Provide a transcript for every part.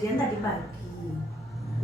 kejadian tadi pagi,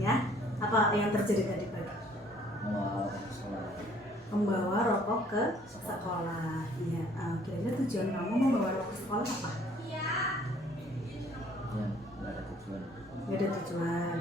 ya? Apa yang terjadi tadi pagi? Membawa rokok ke sekolah. Iya. Kira-kira tujuan kamu membawa rokok ke sekolah apa? Ya, nggak ada tujuan. Nggak ada tujuan.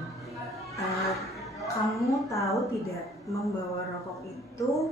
Kamu tahu tidak membawa rokok itu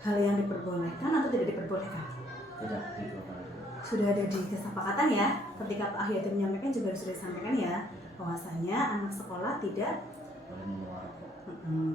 hal yang diperbolehkan atau tidak diperbolehkan? Tidak diperbolehkan. Sudah ada di kesepakatan ya, ketika Pak Ahyati menyampaikan juga sudah disampaikan ya, bahwasanya anak sekolah tidak Boleh membawa rokok.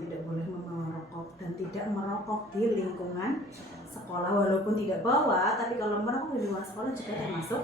Tidak boleh membawa rokok dan tidak merokok di lingkungan sekolah, walaupun tidak bawa, tapi kalau merokok di luar sekolah juga termasuk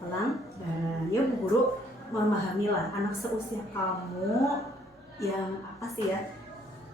pelanggaran. Ya Bu Guru, memahamilah anak seusia kamu yang apa sih ya,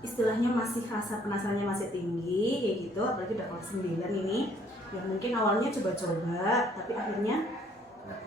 istilahnya masih rasa penasarannya masih tinggi kayak gitu, apalagi udah kelas 9 ini, yang mungkin awalnya coba-coba tapi akhirnya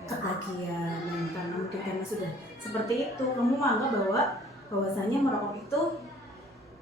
ketagihan. Dan karena mungkin karena sudah seperti itu, kamu menganggap bahwasanya merokok itu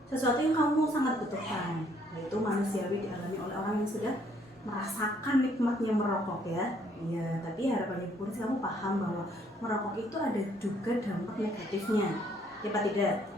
sesuatu yang kamu sangat butuhkan, yaitu manusiawi dialami oleh orang yang sudah merasakan nikmatnya merokok ya. Iya, tapi harapannya Bu Pursi kamu paham bahwa merokok itu ada juga dampak negatifnya, ya Pak tidak?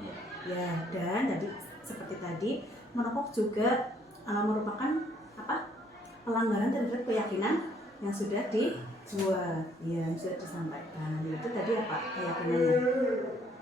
Ya, dan tadi seperti tadi merokok juga merupakan apa? Pelanggaran terhadap keyakinan yang sudah dibuat, ya, yang sudah disampaikan. Itu tadi apa keyakinannya?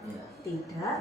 Ya, Tidak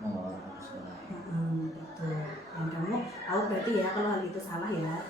membawa rokok ke sekolah. Gitu. Dan kamu tahu berarti ya kalau hal itu salah ya.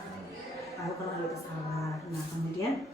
Tahu kalau hal itu salah. Nah kemudian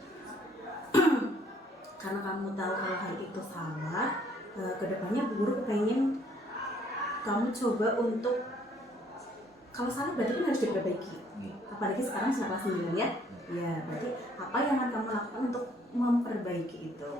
karena kamu tahu kalau hal itu salah, kedepannya Bu Guru pengen kamu coba untuk, kalau salah berarti kan harus diperbaiki. Apalagi sekarang sudah kelas 9 ya. Ya, berarti apa yang akan kamu lakukan untuk memperbaiki itu?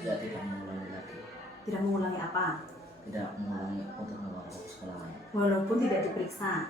Ya, tidak mengulangi lagi. Tidak mengulangi apa? Tidak mengulangi untuk membawa rokok ke sekolah. Walaupun tidak diperiksa,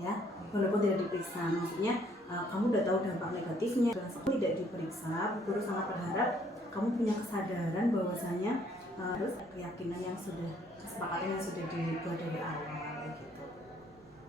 ya, walaupun tidak diperiksa, maksudnya kamu udah tahu dampak negatifnya, dan sekolah tidak diperiksa. Bu Guru sangat berharap kamu punya kesadaran bahwasanya harus keyakinan yang sudah, kesepakatan yang sudah dibuat dari awal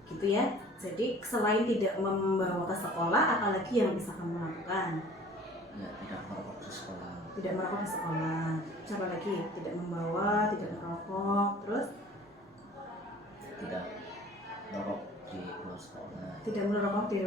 gitu ya. Jadi selain tidak membawa ke sekolah, apalagi yang bisa kamu lakukan? Ya, tidak merokok ke sekolah. Tidak merokok di sekolah. Siapa lagi? Tidak membawa, tidak merokok, terus tidak merokok di luar sekolah. Tidak merokok di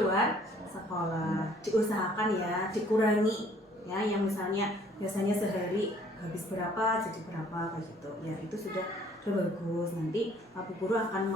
luar sekolah. Diusahakan ya, dikurangi ya, yang misalnya biasanya sehari habis berapa jadi berapa kayak gitu. Ya itu sudah bagus. Nanti Pak Guru akan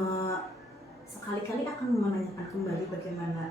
sekali-kali akan menanyakan kembali bagaimana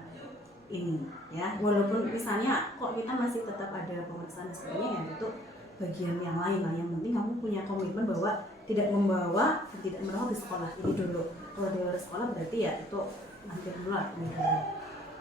ini ya, walaupun misalnya kok kita masih tetap ada pemeriksaan dan sebagainya, ya itu bagian yang lain lah. Yang penting kamu punya komitmen bahwa tidak membawa dan tidak merokok di sekolah ini dulu. Kalau di luar sekolah berarti ya itu hampir dulu lah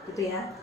gitu ya.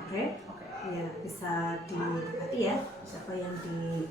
Oke. Ya bisa didekati ya siapa yang kamu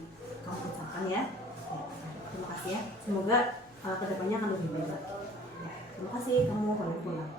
ucapkan ya. Terima kasih ya, semoga kedepannya akan lebih baik lagi ya. Terima kasih, kamu boleh pulang.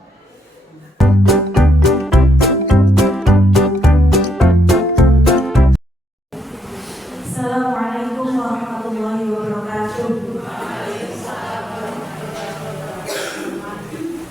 Assalamualaikum warahmatullahi wabarakatuh. Bismillahirrahmanirrahim.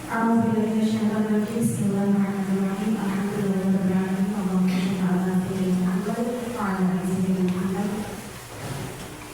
Alhamdulillahirrahmanirrahim. Allahumma shalli ala sayyidina Muhammad wa ala ali sayyidina Muhammad.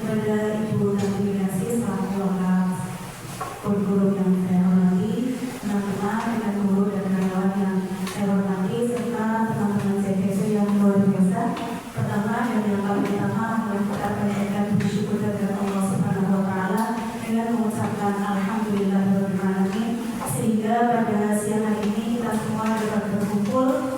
Kepada Ibu dan Delegasi selaku wakil guru yang saya hormati, teman-teman dan guru dan karyawan yang saya hormati, serta teman-teman CPC yang luar biasa. Pertama dan yang paling utama, mari kita panjatkan bersyukur kepada Allah Subhanahu wa taala dengan mengucapkan alhamdulillahirabbil alamin, sehingga pada siang hari ini kita semua dapat berkumpul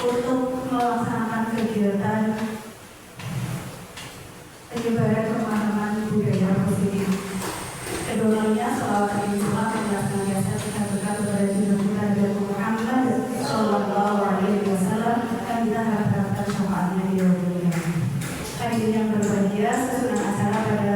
untuk melaksanakan kegiatan penyebaran pemahaman budaya positif. Kedua-duanya salawat dan salam yang senantiasa kita berikan kepada junjungan Nabi Muhammad Sallallahu Alaihi Wasallam, dan kita harapkan syafaatnya di dunia. Hadirin yang berbahagia, sesudah acara pada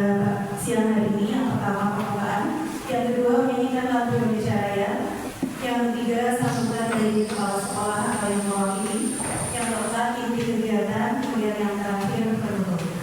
siang hari ini, yang pertama pembukaan, yang kedua menyanyikan lagu Indonesia Raya, yang ketiga sambutan dari kepala sekolah atau yang mewakili, yang keempat inti kegiatan, kemudian yang terakhir penutup.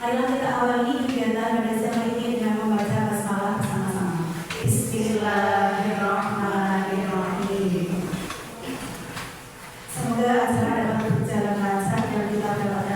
Marilah kita awali kegiatan pada siang hari ini dengan membaca basmalah bersama-sama. Bismillahirrahmanirrahim. Semoga acara dapat berjalan lancar dan kita dapat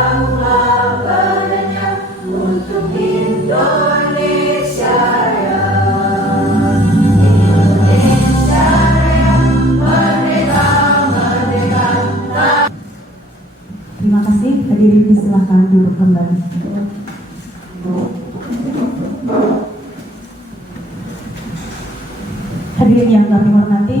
Hadirin yang kami hormati,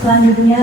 selanjutnya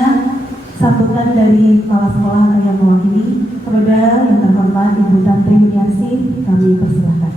sambutan dari kepala sekolah yang mewakili. Kepada yang terhormat Ibu Tantri Winiarsi, kami persilahkan.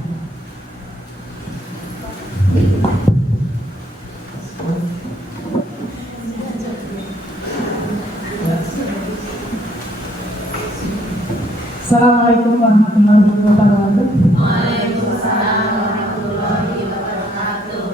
Assalamualaikum warahmatullahi wabarakatuh. Waalaikumsalam warahmatullahi wabarakatuh.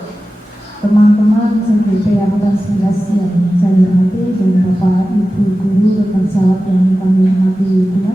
Teman-teman CGP angkatan 11 yang saya hormati dan Bapak Ibu guru rekan sejawat yang kami hormati juga.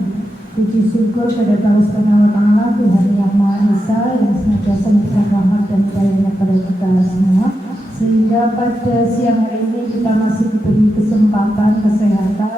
Puji syukur pada Allah Subhanahu wa Ta'ala, Tuhan yang Maha Esa yang senantiasa memberikan rahmat dan hidayahnya pada kita semua, sehingga pada siang hari ini kita masih diberi kesempatan kesehatan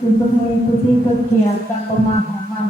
untuk mengikuti kegiatan pemahaman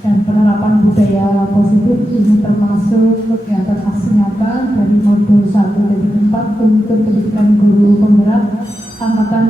dan penerapan budaya positif. Ini termasuk kegiatan aksi nyata dari modul 1.4 untuk pendidikan guru penggerak angkatan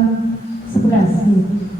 11.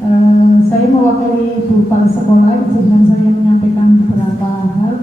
Saya mewakili Ibu Kepala Sekolah, izinkan saya menyampaikan beberapa hal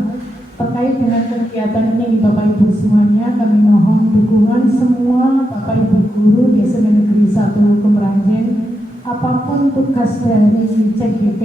terkait dengan kegiatan ini. Bapak Ibu semuanya, kami mohon dukungan semua Bapak Ibu guru di SMA Negeri 1 Kemeranjen. Apapun tugas dari CGP,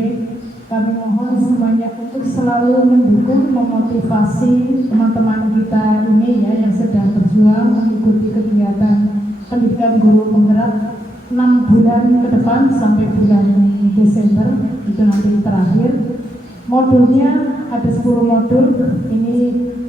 kami mohon semuanya untuk selalu mendukung, memotivasi teman-teman kita ini ya yang sedang berjuang mengikuti kegiatan pendidikan guru penggerak 6 bulan ke depan sampai bulan Desember itu nanti terakhir. Modulnya ada 10 modul, ini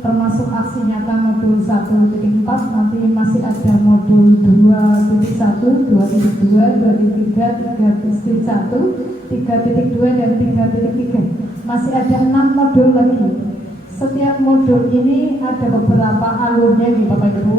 termasuk aksi nyata modul 1.4, nanti masih ada modul 2.1, 2.2, 2.3, 3.1, 3.2 dan 3.3. Masih ada 6 modul lagi. Setiap modul ini ada beberapa alurnya nih Bapak Ibu.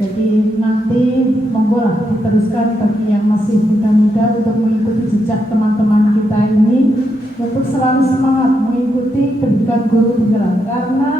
Jadi nanti monggolah diteruskan bagi yang masih muda-muda untuk mengikuti jejak teman-teman kita ini, untuk selalu semangat mengikuti pendidikan guru penggerak, karena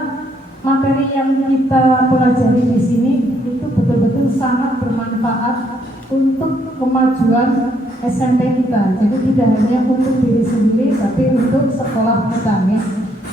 materi yang kita pelajari di sini itu betul-betul sangat bermanfaat untuk kemajuan SMP kita. Jadi tidak hanya untuk diri sendiri, tapi untuk sekolah kita ya.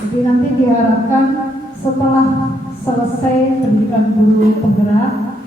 Jadi nanti diharapkan setelah selesai pendidikan guru penggerak,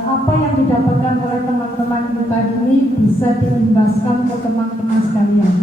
apa yang didapatkan oleh teman-teman kita ini bisa diimbaskan ke teman-teman sekalian,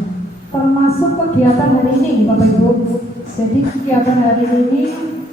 termasuk kegiatan hari ini Bapak Ibu. Jadi kegiatan hari ini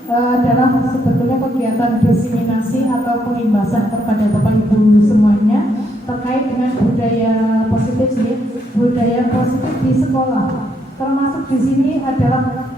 adalah sebetulnya kegiatan diseminasi atau pengimbasan kepada Bapak Ibu semuanya terkait dengan budaya positif nih, budaya positif di sekolah. Termasuk di sini adalah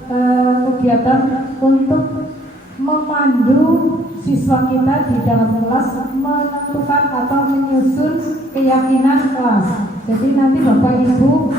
kegiatan untuk memandu siswa kita di dalam kelas menentukan atau menyusun keyakinan kelas. Jadi nanti Bapak Ibu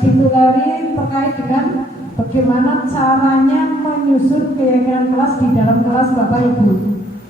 ditulari terkait dengan bagaimana caranya menyusun keyakinan kelas di dalam kelas Bapak Ibu.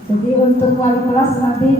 Jadi untuk wali kelas nanti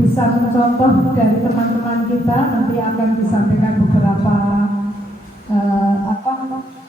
bisa mencontoh dari teman-teman kita, nanti akan disampaikan beberapa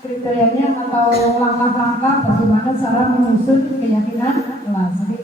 kriterianya atau langkah-langkah bagaimana cara menyusun keyakinan kelas. Jadi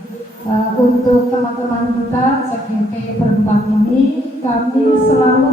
untuk teman-teman kita CGP berempat ini, kami selalu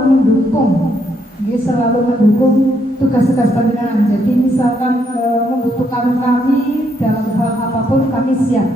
mendukung tugas-tugas pendidikan. Jadi misalkan membutuhkan kami dalam hal apapun, kami siap.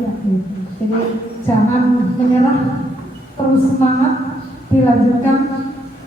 Jadi jangan menyerah, terus semangat, dilanjutkan.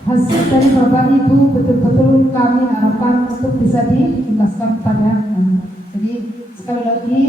Hasil dari Bapak Ibu betul-betul kami harapkan untuk bisa diimbaskan kepada kami. Jadi sekali lagi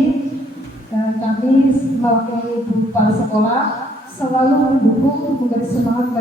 kami mewakili Ibu Kepala Sekolah selalu mendukung, memberi semangat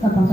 kepada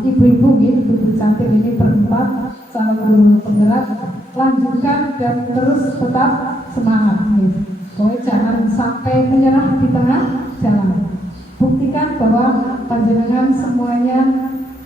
ibu-ibu gitu, cantik ini berempat calon guru penggerak, lanjutkan dan terus tetap semangat gitu. Pokoknya jangan sampai menyerah di tengah jalan. Buktikan bahwa panjenengan semuanya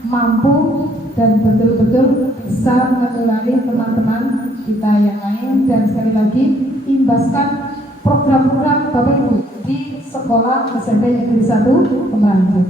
mampu dan betul-betul bisa menulari teman-teman kita yang lain, dan sekali lagi imbaskan program-program Bapak Ibu di sekolah SMP Negeri 1 Kemeranjen.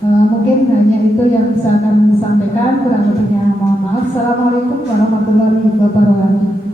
Mungkin hanya itu yang bisa kami sampaikan, kurang lebihnya mohon maaf. Assalamualaikum warahmatullahi wabarakatuh.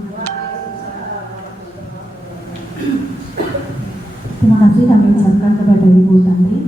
Terima kasih kami ucapkan kepada Ibu Tantri.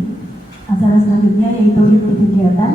Acara selanjutnya yaitu inti kegiatan.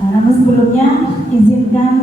Namun sebelumnya izinkan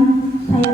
saya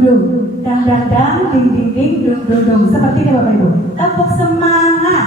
dung. Dang dang dang, ding ding ding, dung dung dung. Seperti ini Bapak Ibu. Tepuk semangat.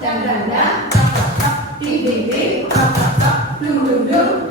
Dang dang dang, ding ding ding, dung dung dung.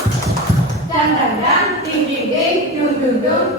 Dang dang dang, ding ding ding, dung dung dung.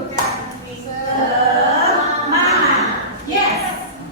Semangat. Yes.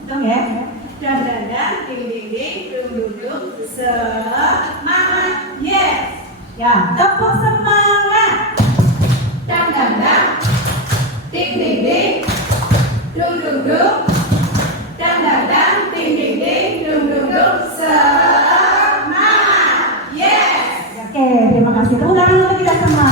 Dong ya. Dang dang dang, ding ding ding, dung dung dung. Semangat. Yes. Ya, tepuk semangat. Dang dang dang, ding ding ding, dung dung dung. Dang dang dang, ding ding ding, dung dung dung. Semangat. Yes. Oke, terima kasih. Tepuk tangan untuk kita semua.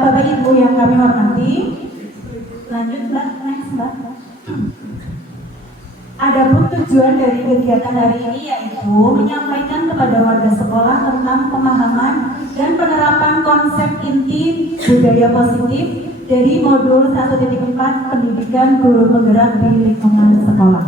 Bapak Ibu yang kami hormati, lanjut Mbak, next Mbak. Adapun tujuan dari kegiatan hari ini yaitu menyampaikan kepada warga sekolah tentang pemahaman dan penerapan konsep inti budaya positif dari modul 1.4 pendidikan guru penggerak di lingkungan sekolah.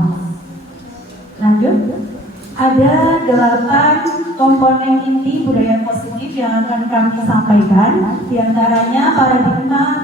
Lanjut. Ada 8 komponen inti budaya positif yang akan kami sampaikan. Di antaranya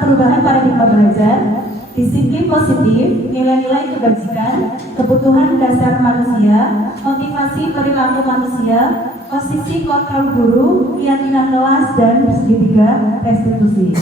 perubahan paradigma belajar, disiplin positif, nilai-nilai kebajikan, kebutuhan dasar manusia, motivasi perilaku manusia, posisi kontrol guru, keyakinan kelas, dan ketiga, restitusi.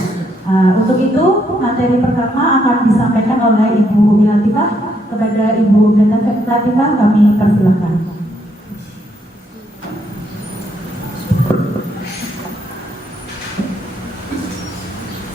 Untuk itu, materi pertama akan disampaikan oleh Ibu Umi Latifah. Kepada Ibu Umi Latifah, kami persilahkan.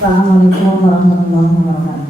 Assalamualaikum warahmatullahi wabarakatuh.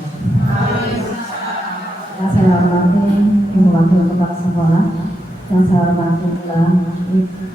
Yang saya hormati Ibu Wakil Kepala Sekolah, yang saya hormati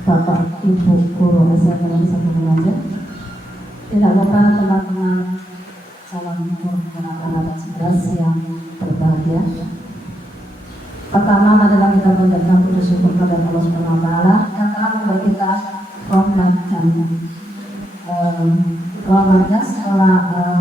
Bapak Ibu Guru SMP Negeri 1 Lumajang. Tidak lupa teman-teman calon guru anak-anak 11 yang berbahagia. Pertama adalah kita mengucapkan puji syukur kepada Allah Subhanahu wa taala yang telah memberi kita rahmat dan rahmatnya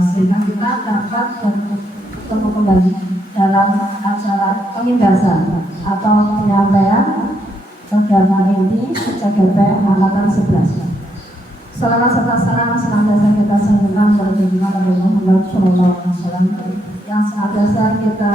sehingga kita dapat bertemu kembali dalam acara pengindasan atau penyampaian agama inti CGP angkatan 11. Selama serta salam senantiasa kita sambungkan kepada Nabi Muhammad SAW yang senantiasa kita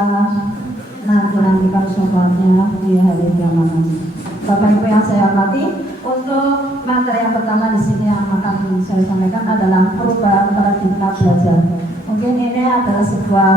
nantikan syafaatnya di hari kiamat nanti. Bapak Ibu yang saya hormati, untuk materi yang pertama di sini yang akan saya sampaikan adalah perubahan paradigma belajar. Mungkin ini adalah sebuah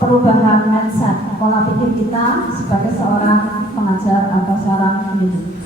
perubahan mindset, pola pikir kita sebagai seorang pengajar atau seorang pendidik.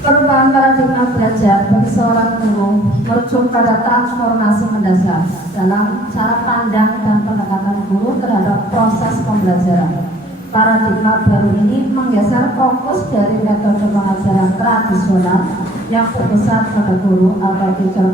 Perubahan paradigma belajar bagi seorang guru merujuk pada transformasi mendasar dalam cara pandang dan pendekatan guru terhadap proses pembelajaran. Paradigma baru ini menggeser fokus dari metode pengajaran tradisional yang berpusat pada guru atau teacher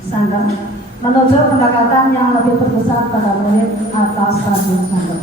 center menuju pendekatan yang lebih berpusat pada murid atau study center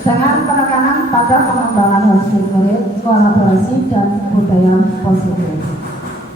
dengan penekanan pada pengembangan holistik murid, kolaborasi, dan budaya positif.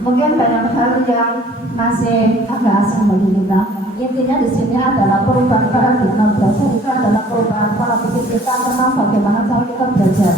Mungkin banyak hal yang masih agak asing bagi kita. Intinya di sini adalah perubahan paradigma belajar itu adalah perubahan pola pikir kita tentang bagaimana cara kita belajar.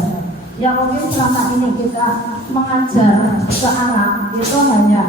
Yang mungkin selama ini kita mengajar ke anak itu hanya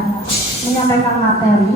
menyampaikan materi,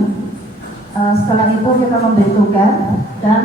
setelah itu kita memberi tugas dan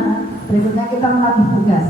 berikutnya kita menagih tugas.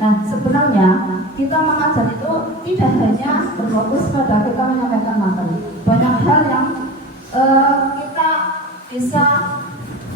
Nah, sebenarnya kita mengajar itu tidak hanya berfokus pada kita menyampaikan materi. Banyak hal yang kita bisa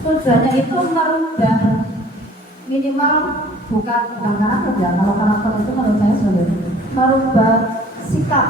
tujuannya itu merubah minimal bukan karakter ya. Kalau karakter itu menurut saya sulit. Merubah sikap.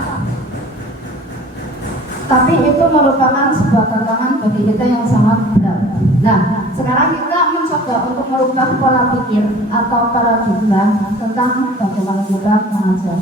Tapi itu merupakan sebuah tantangan bagi kita yang sangat berat. Nah, sekarang kita mencoba untuk merubah pola pikir atau paradigma tentang bagaimana kita mengajar.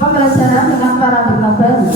Pembelajaran dengan paradigma baru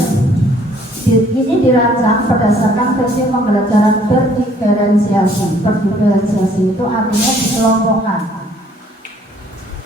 ini dirancang berdasarkan prinsip pembelajaran berdiferensiasi. Berdiferensiasi itu artinya dikelompokkan,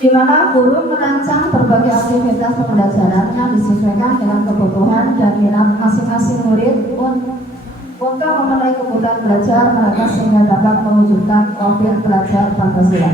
di mana guru merancang berbagai aktivitas pembelajaran yang disesuaikan dengan kebutuhan dan minat masing-masing murid untuk memenuhi kebutuhan belajar mereka sehingga dapat mewujudkan profil belajar Pancasila.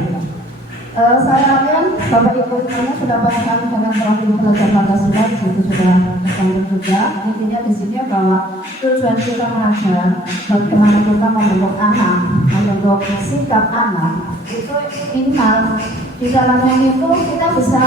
Saya yakin Bapak Ibu semuanya sudah paham dengan profil belajar Pancasila, itu sudah ketemu juga. Intinya di sini bahwa tujuan kita mengajar bagaimana kita membentuk anak, membentuk sikap anak itu minimal di dalamnya itu kita bisa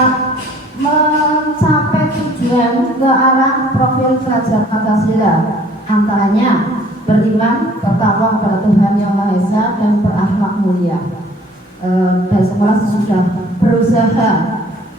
mencapai tujuan ke arah profil belajar Pancasila, antaranya beriman, bertakwa kepada Tuhan Yang Maha Esa dan berakhlak mulia. Dan sekolah sudah berusaha,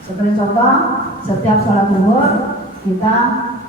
seperti contoh setiap sholat zuhur kita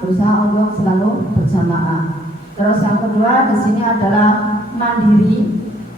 berusaha untuk selalu berjamaah. Terus yang kedua di sini adalah mandiri.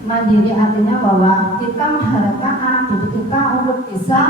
Mandiri artinya bahwa kita mengharapkan anak didik kita untuk bisa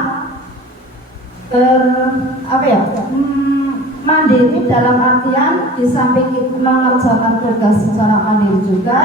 mandiri dalam artian di samping kita mengerjakan tugas secara mandiri juga,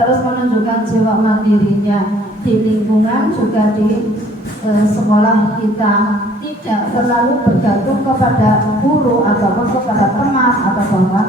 terus menunjukkan jiwa mandirinya di lingkungan juga di sekolah kita, tidak terlalu bergantung kepada guru ataupun kepada teman atau bahkan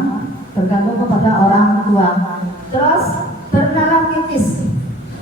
bergantung kepada orang tua. Terus bernalar kritis.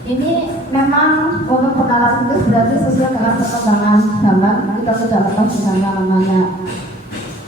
Ini memang untuk bernalar kritis berarti sesuai dengan perkembangan zaman. Kita tidak lepas dengan yang namanya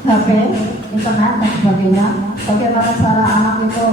HP, internet dan sebagainya. Bagaimana cara anak itu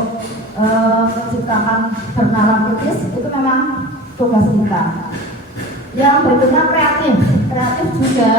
menciptakan bernalar kritis itu memang tugas kita. Yang berikutnya kreatif. Kreatif juga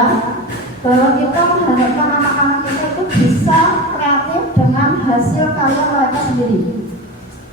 bahwa kita mengharapkan anak-anak kita itu bisa kreatif dengan hasil karya mereka sendiri.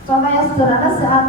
Contoh yang sederhana saat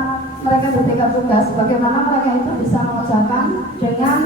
mereka diberikan tugas, bagaimana mereka itu bisa mengerjakan dengan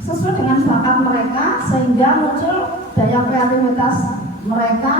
sesuai dengan bakat mereka sehingga muncul daya kreativitas mereka,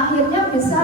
akhirnya bisa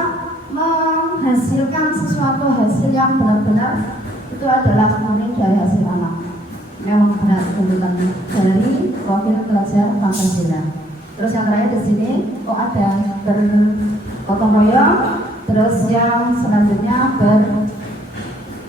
menghasilkan sesuatu hasil yang benar-benar itu adalah murni dari hasil anak. Memang benar tuntutan dari profil belajar Pancasila. Terus yang terakhir di sini ada bergotong royong. Terus yang selanjutnya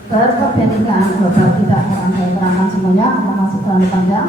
berkebenekaan global. Tidak akan saya terangkan semuanya, masih terlalu panjang.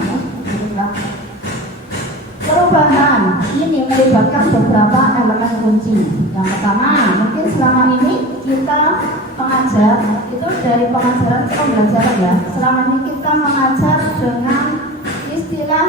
Perubahan ini melibatkan beberapa elemen kunci. Yang pertama, mungkin selama ini kita mengajar itu dari pengajaran ke pembelajaran ya. Selama ini kita mengajar dengan istilah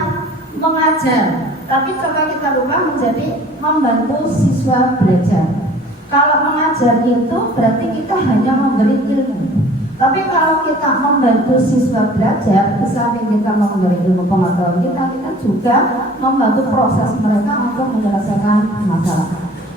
mengajar, tapi coba kita lupa menjadi membantu siswa belajar. Kalau mengajar itu berarti kita hanya memberi ilmu. Tapi kalau kita membantu siswa belajar, di samping kita memberi ilmu pengetahuan kita juga membantu proses mereka untuk menyelesaikan masalah.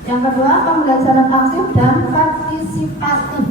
Yang kedua, pembelajaran aktif dan partisipatif.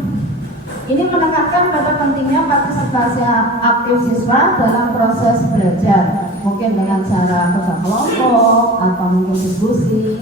Ini menekankan pada pentingnya partisipasi aktif siswa dalam proses belajar, mungkin dengan cara kerja kelompok atau mungkin diskusi.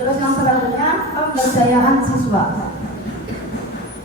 Terus yang selanjutnya, pemberdayaan siswa.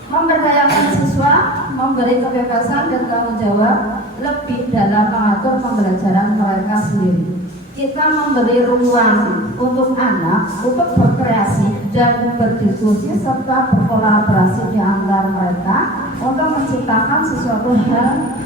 Memberdayakan siswa, memberi kebebasan dan tanggung jawab lebih dalam mengatur pembelajaran mereka sendiri. Kita memberi ruang untuk anak untuk berkreasi dan berdiskusi serta berkolaborasi di antara mereka untuk menciptakan sesuatu hal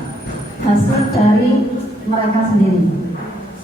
hasil dari mereka sendiri.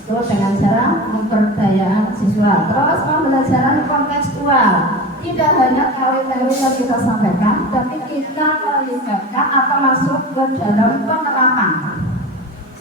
Itu dengan cara pemberdayaan siswa. Terus pembelajaran kontekstual. Tidak hanya teori-teori yang kita sampaikan, tapi kita melibatkan atau masuk ke dalam penerapan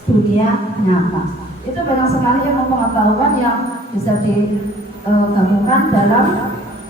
dunia nyata. Itu banyak sekali ilmu pengetahuan yang bisa digabungkan dalam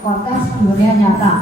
konteks dunia nyata.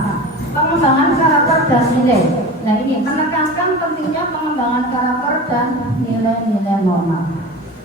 Pengembangan karakter dan nilai. Nah ini menekankan pentingnya pengembangan karakter dan nilai-nilai normal.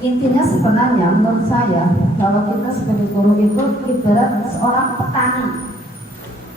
Intinya sebenarnya menurut saya bahwa kita sebagai guru itu ibarat seorang petani.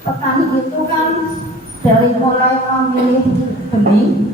Petani itu kan dari mulai memilih benih,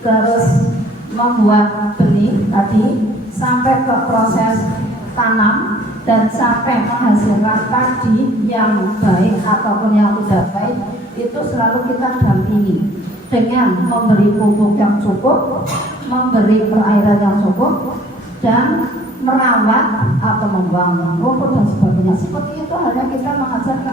terus membuat benih tadi sampai ke proses tanam dan sampai menghasilkan padi yang baik ataupun yang tidak baik, itu selalu kita dampingi dengan memberi pupuk yang cukup, memberi perairan yang cukup, dan merawat atau membuang rumput dan sebagainya. Seperti itu hanya kita mengajar ke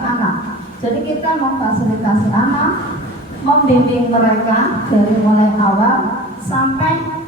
anak. Jadi kita memfasilitasi anak, membimbing mereka dari mulai awal sampai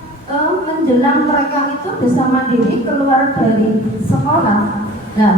menjelang mereka itu bisa mandiri keluar dari sekolah. Nah,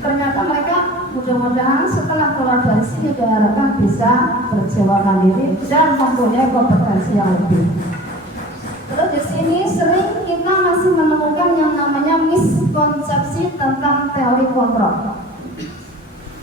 ternyata mereka mudah-mudahan setelah keluar dari sini diharapkan bisa berjiwa mandiri dan mempunyai kompetensi yang lebih. Terus di sini sering miskonsepsi tentang teori kontrol.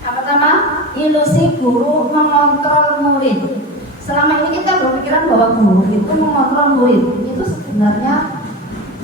Yang pertama, ilusi guru mengontrol murid. Selama ini kita berpikiran bahwa guru itu mengontrol murid. Itu sebenarnya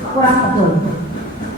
kurang betul.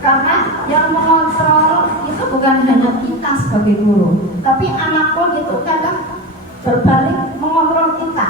Karena yang mengontrol itu bukan hanya kita sebagai guru, tapi anak pun itu kadang berbalik mengontrol kita.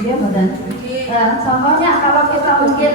Iya benar. Contohnya kalau kita mungkin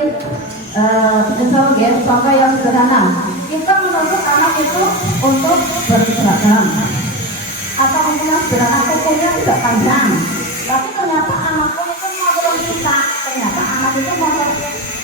contoh yang sederhana, kita menuntut anak itu untuk berseragam, atau mungkin yang sederhana kukunya tidak panjang, tapi ternyata anak pun itu mengontrol kita. Ternyata anak itu mengontrol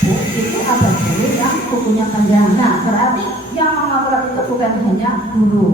itu ada guru yang kukunya panjang. Nah, berarti yang mengontrol itu bukan hanya guru.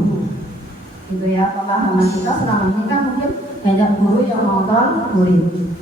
Gitu ya, pemahaman kita selama ini kan mungkin hanya guru yang mengontrol murid.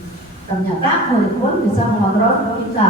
Ternyata murid pun bisa mengontrol kita.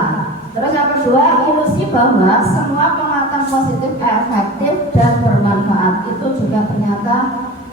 Terus yang kedua, ilusi bahwa semua penguatan positif efektif dan bermanfaat itu juga ternyata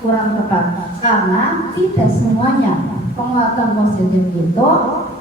kurang tepat. Karena tidak semuanya penguatan positif itu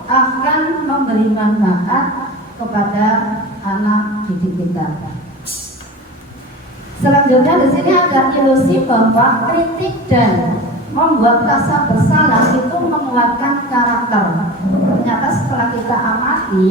akan memberi manfaat kepada anak didik kita. Selanjutnya di sini ada ilusi bahwa kritik dan membuat rasa bersalah itu menguatkan karakter. Ternyata setelah kita amati,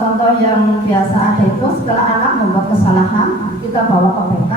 contoh yang biasa ada itu setelah anak membuat kesalahan, kita bawa ke PK,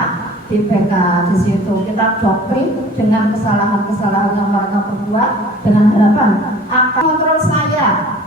di PK di situ kita doktrin dengan kesalahan-kesalahan yang mereka perbuat dengan harapan akan kontrol saya.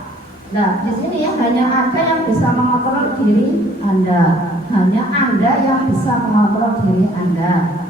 Nah, di sini ya hanya ada yang bisa mengontrol diri Anda, hanya Anda yang bisa mengontrol diri Anda.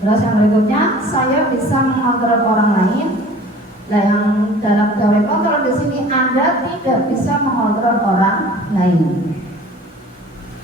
Terus yang berikutnya, saya bisa mengontrol orang lain. Nah, yang dalam teori kontrol di sini Anda tidak bisa mengontrol orang lain.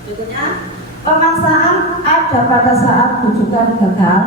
Berikutnya, pemaksaan ada pada saat rujukan gagal.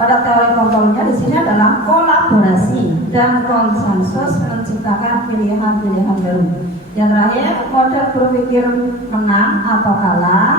Pada teori kontrolnya di sini adalah kolaborasi dan konsensus menciptakan pilihan-pilihan baru. Yang terakhir, model berpikir menang atau kalah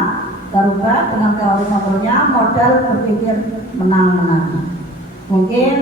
terubah dengan teori kontrolnya model berpikir menang-menang. Mungkin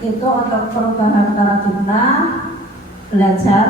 itu untuk perubahan paradigma belajar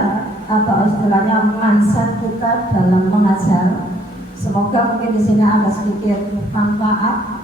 atau istilahnya mindset kita dalam mengajar. Semoga mungkin di sini ada sedikit manfaat.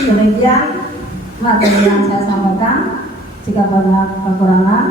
Demikian materi yang saya sampaikan. Jika banyak kekurangan,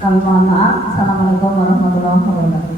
kami mohon maaf. Assalamualaikum warahmatullahi wabarakatuh.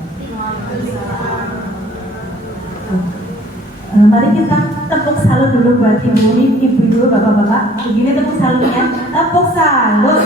Mari kita tepuk salut dulu buat ibu dulu, bapak-bapak. Begini tepuk salutnya, tepuk salut.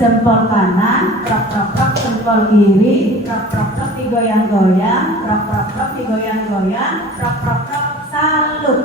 Jempol kanan, prok prok prok, jempol kiri, prok prok prok, digoyang-goyang, prok prok prok, digoyang-goyang, prok prok prok, salut.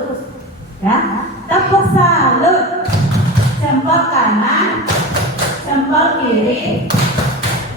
Ya, tepuk salut. Jempol kanan, jempol kiri,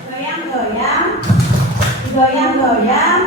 goyang-goyang, digoyang-goyang,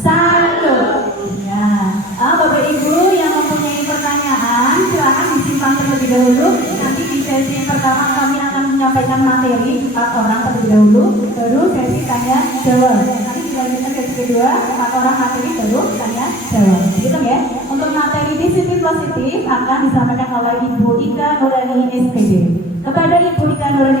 salut. Ya, Bapak Ibu yang mempunyai pertanyaan, silakan disimpan terlebih dahulu. Nanti di sesi pertama kami akan menyampaikan materi 4 orang terlebih dahulu, baru sesi tanya jawab. Nanti dilanjutkan sesi kedua, 4 orang materi baru tanya jawab. Gitu ya. Untuk materi disiplin positif akan disampaikan oleh Ibu Ika Nurani SPD. Kepada Ibu Ika Nurani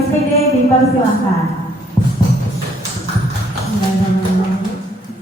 SPD dipersilahkan.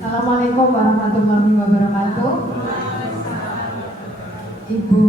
Assalamualaikum warahmatullahi wabarakatuh. Ibu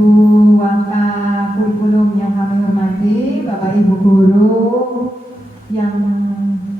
Wangka Kurikulum yang kami hormati, Bapak Ibu Guru yang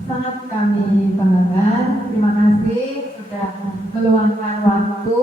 sangat kami banggakan, terima kasih sudah meluangkan waktu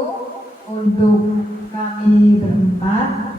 untuk kami berempat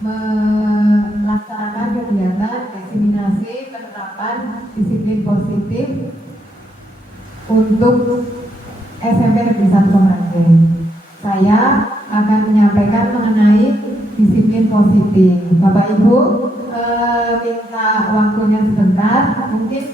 melaksanakan kegiatan diseminasi penerapan disiplin positif untuk SMP Negeri 1 Kemeranggen. Saya akan menyampaikan mengenai disiplin positif. Bapak Ibu minta waktunya sebentar. Mungkin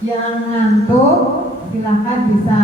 yang ngantuk silahkan bisa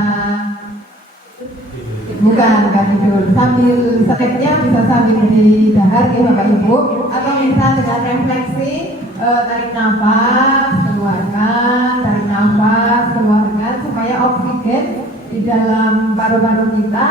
bukan tidur. Sambil slide-nya bisa sambil didahar ya Bapak Ibu. Atau bisa dengan refleksi tarik nafas, keluarkan, tarik nafas, keluarkan supaya oksigen di dalam paru-paru kita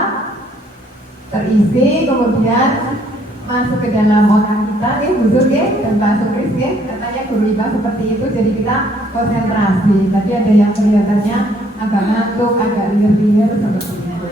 terisi, kemudian masuk ke dalam otak kita, Bu Sur dan Pak Sukris katanya guru IPA seperti itu, jadi kita konsentrasi. Tadi ada yang kelihatannya agak ngantuk, agak liar-liar seperti itu.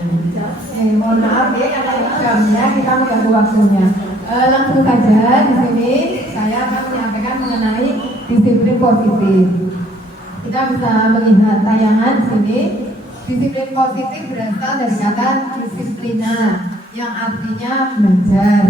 Mohon maaf ya karena ini jamnya kita mengganggu waktunya. Langsung saja di sini saya akan menyampaikan mengenai disiplin positif. Kita bisa melihat tayangan di sini. Disiplin positif berasal dari kata disiplina yang artinya belajar.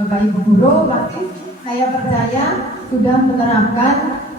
Bapak Ibu guru pasti saya percaya sudah menerapkan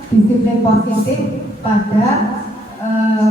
disiplin positif pada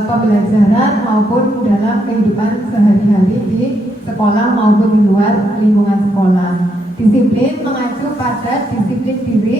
pembelajaran maupun dalam kehidupan sehari-hari di sekolah maupun di luar lingkungan sekolah. Disiplin mengacu pada disiplin diri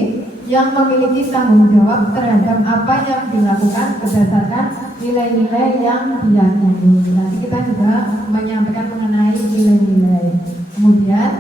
yang memiliki tanggung jawab terhadap apa yang dilakukan berdasarkan nilai-nilai yang diyakini. Nanti kita juga menyampaikan mengenai nilai-nilai. Kemudian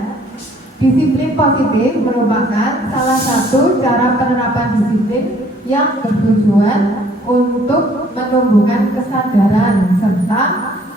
disiplin positif merupakan salah satu cara penerapan disiplin yang bertujuan untuk menumbuhkan kesadaran serta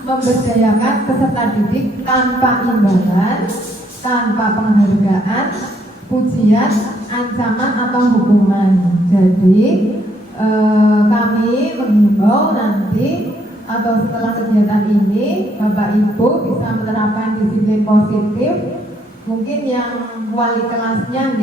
memberdayakan peserta didik tanpa imbalan, tanpa penghargaan, pujian, ancaman atau hukuman. Jadi kami menghimbau nanti atau setelah kegiatan ini Bapak Ibu bisa menerapkan disiplin positif. Mungkin yang wali kelasnya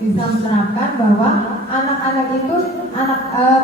bisa menerapkan bahwa anak-anak itu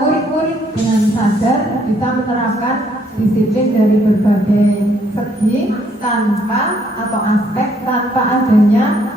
murid-murid dengan sadar bisa menerapkan disiplin dari berbagai segi tanpa atau aspek tanpa adanya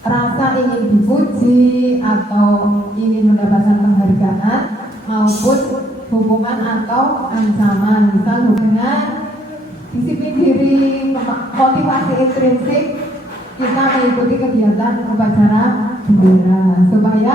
rasa ingin dipuji atau ingin mendapatkan penghargaan maupun hukuman atau ancaman. Misal dengan disiplin diri, motivasi intrinsik, kita mengikuti kegiatan upacara bendera supaya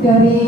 dari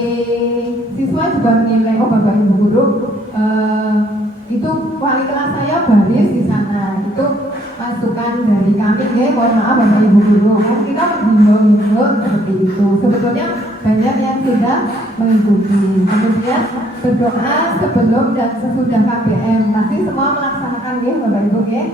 siswa juga menilai, oh Bapak Ibu guru itu wali kelas saya baris di sana, itu masukan dari kami mohon maaf Bapak Ibu guru, kita menghimbau seperti itu. Sebetulnya banyak yang sudah mengikuti. Kemudian berdoa sebelum dan sesudah KBM, pasti semua melaksanakan Bapak Ibu ya.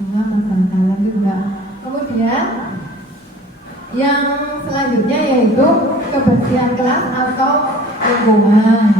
Semua melaksanakan juga. Kemudian yang selanjutnya yaitu kebersihan kelas atau lingkungan.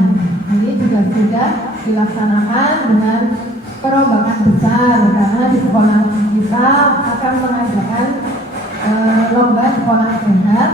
Ini juga sudah dilaksanakan dengan perombakan besar karena di sekolah kita akan mengadakan lomba sekolah sehat.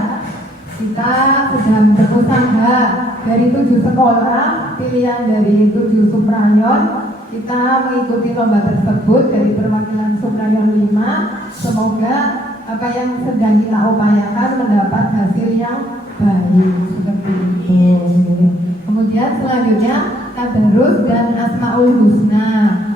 Kita sudah berusaha dari 7 sekolah pilihan dari 7 suprayon. Kita mengikuti lomba tersebut dari perwakilan Suprayon 5. Semoga apa yang sedang kita upayakan mendapat hasil yang baik seperti itu. Kemudian selanjutnya tadarus dan asmaul husna.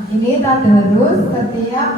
Ini tadarus setiap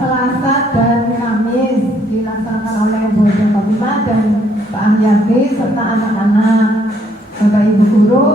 Selasa dan Kamis dilaksanakan oleh Bu Jomima dan Pak Ahyati serta anak-anak. Bapak Ibu guru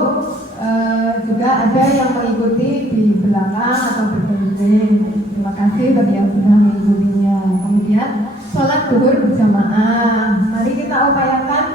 juga ada yang mengikuti di belakang atau berkeliling. Terima kasih bagi yang sudah mengikutinya. Kemudian sholat zuhur berjamaah. Mari kita upayakan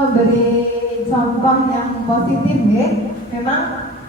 memberi contoh yang positif Memang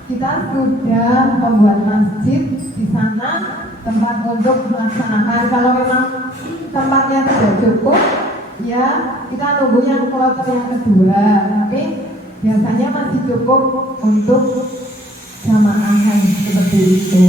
kita sudah membuat masjid di sana tempat untuk melaksanakan. Kalau memang tempatnya tidak cukup, ya kita nunggu yang kloter yang kedua. Tapi biasanya masih cukup untuk jamaahan seperti itu.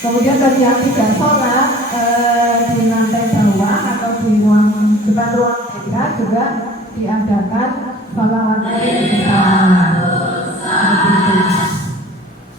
Kemudian bagi yang tidak sholat di lantai bawah atau di depan ruang BK juga diadakan sholawat besar.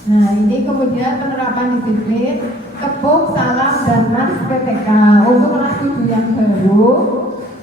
Nah ini kemudian penerapan disiplin kepuk, salam, dan nas PTK untuk kelas 7 yang baru.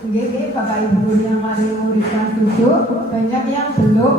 Ini Bapak Ibu guru yang mari murid kelas 7 banyak yang belum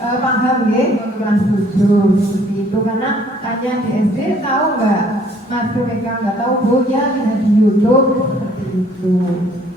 paham untuk kelas 7 seperti itu, karena tanya di SD tahu nggak mas PTK, nggak tahu Bu ya lihat di YouTube seperti itu.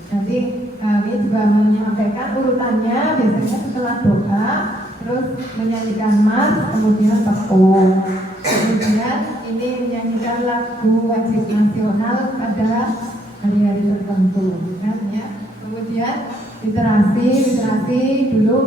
Nanti kami juga menyampaikan urutannya biasanya setelah doa terus menyanyikan mas, kemudian tepuk, kemudian ini menyanyikan lagu wajib nasional pada hari-hari tertentu kan ya. Kemudian literasi dulu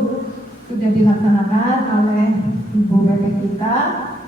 sudah dilaksanakan oleh Ibu BP kita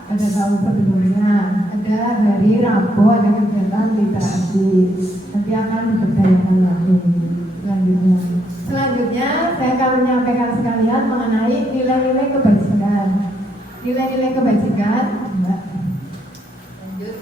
pada tahun sebelumnya. Ada hari Rabu ada kegiatan literasi, nanti akan diberdayakan lagi. Selanjutnya saya akan menyampaikan sekalian mengenai nilai-nilai kebajikan. nilai-nilai kebajikan. Lanjut.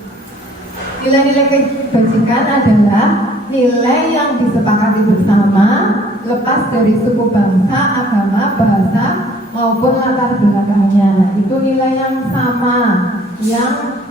Nilai-nilai kebajikan adalah nilai yang disepakati bersama, lepas dari suku bangsa, agama, bahasa maupun latar belakangnya. Nah, itu nilai yang sama, yang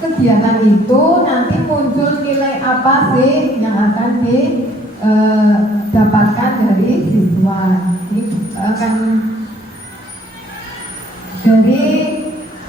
kegiatan itu nanti muncul nilai apa sih yang akan didapatkan dari siswa. Ini akan dari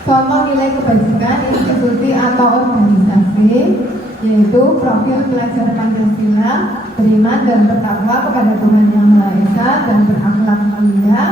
contoh nilai kebajikan institusi atau organisasi, yaitu profil pelajar Pancasila, beriman dan bertakwa kepada Tuhan Yang Maha Esa dan berakhlak mulia,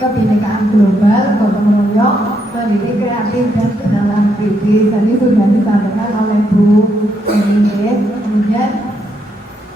kebinekaan global, gotong royong, mandiri, kreatif dan bernalar kritis. Tadi sudah disampaikan oleh Bu Eni. Kemudian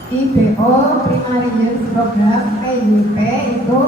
IBO Primary Youth Program PYP itu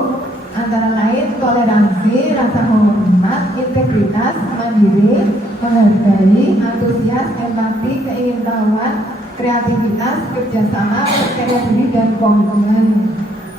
antara lain toleransi, rasa hormat, integritas, mandiri, menghargai, antusias, empati, keingintahuan, kreativitas, kerjasama, percaya diri dan komitmen.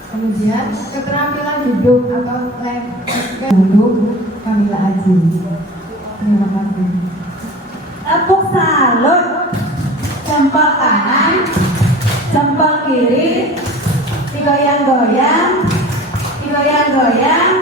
Kemudian keterampilan hidup atau life skill Kamila Aji. Terima kasih. Tepuk salut. Jempol kanan, jempol kiri, digoyang-goyang, digoyang-goyang.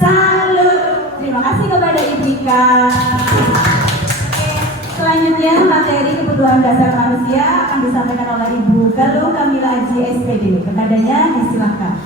Salut. Terima kasih kepada Ibika. Selanjutnya materi kebutuhan dasar manusia akan disampaikan oleh Ibu Galuh Kamila Aji SPD. Kepadanya disilahkan.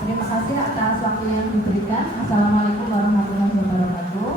Terima kasih atas waktu yang diberikan. Assalamualaikum warahmatullahi wabarakatuh.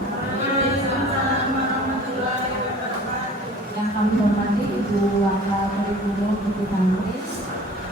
Yang kami hormati Ibu Wakil Kurikulum Ibu Tantri,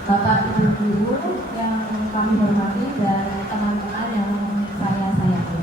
Bapak Ibu Guru yang kami hormati, dan teman-teman yang saya sayangi.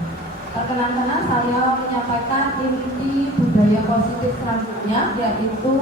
Perkenan-kenan saya menyampaikan inti budaya positif selanjutnya, yaitu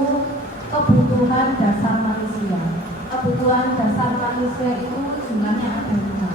kebutuhan dasar manusia. Kebutuhan dasar manusia itu jumlahnya ada 5.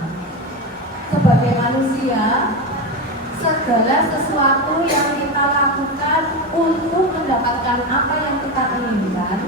Sebagai manusia, segala sesuatu yang kita lakukan untuk mendapatkan apa yang kita inginkan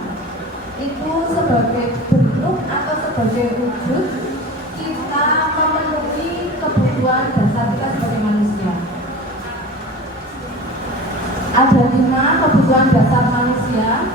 itu sebagai bentuk atau sebagai wujud kita memenuhi kebutuhan dasar kita sebagai manusia. Ada 5 kebutuhan dasar manusia.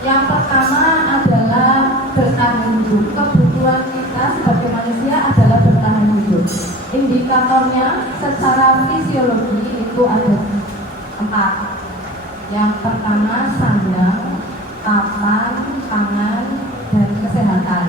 Yang pertama adalah bertahan hidup. Kebutuhan kita sebagai manusia adalah bertahan hidup. Indikatornya secara fisiologi itu ada 4. Yang pertama sandang, papan, pangan, dan kesehatan.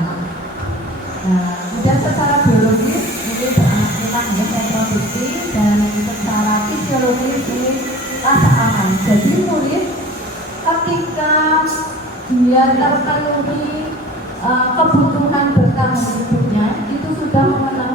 Nah, kemudian secara biologis ini beranak reproduksi, dan secara fisiologis ini rasa aman. Jadi murid ketika dia terpenuhi kebutuhan bertahan hidupnya itu sudah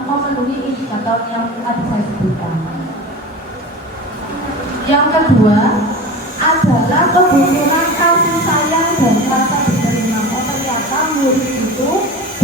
memenuhi indikator yang tadi saya sebutkan. Yang kedua adalah kebutuhan kasih sayang dan rasa diterima. Oh, ternyata murid itu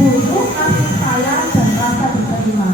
butuh kasih sayang dan rasa diterima.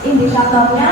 Indikatornya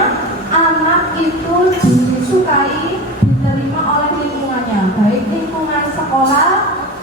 anak itu disukai, diterima oleh lingkungannya, baik lingkungan sekolah,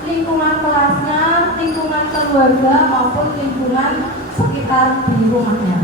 lingkungan kelasnya, lingkungan keluarga maupun lingkungan sekitar di rumahnya.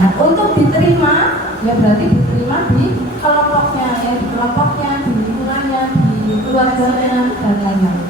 Nah, untuk diterima, ya berarti diterima di kelompoknya, ya di kelompoknya, di lingkungannya, di keluarganya, dan lain-lain.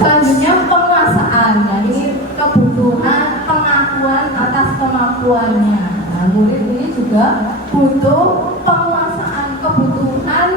Selanjutnya penguasaan. Nah, ini kebutuhan pengakuan atas kemampuannya. Nah, murid ini juga butuh penguasaan, kebutuhan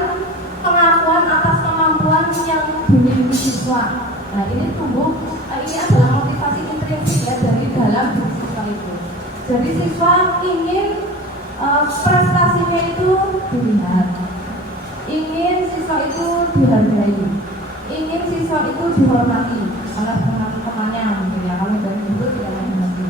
pengakuan atas kemampuan yang dimiliki siswa. Nah, ini ini adalah motivasi intrinsik ya dari dalam siswa itu. Jadi siswa ingin prestasinya itu dilihat, ingin siswa itu dihargai, ingin siswa itu dihormati oleh teman-temannya, gitu ya. Kalau dari dulu tidak menghormati,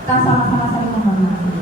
kita sama-sama saling menghormati.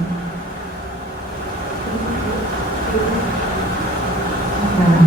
Nah,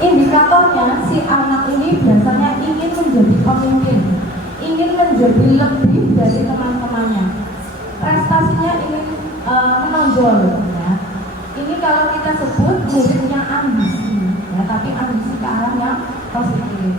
indikatornya si anak ini biasanya ingin menjadi pemimpin, ingin menjadi lebih dari teman-temannya, prestasinya ingin menonjol, ya. Ini kalau kita sebut muridnya ambisi, ya, tapi ambisi ke arah yang positif.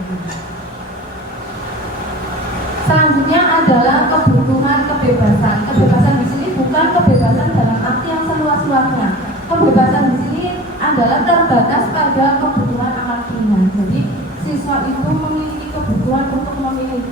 Selanjutnya adalah kebutuhan kebebasan. Kebebasan di sini bukan kebebasan dalam arti yang seluas-luasnya. Kebebasan di sini adalah terbatas pada kebutuhan amal ringan. Jadi siswa itu memiliki kebutuhan untuk memilih.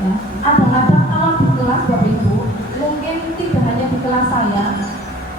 Ya, kadang-kadang kalau di kelas Bapak Ibu, mungkin tidak hanya di kelas saya,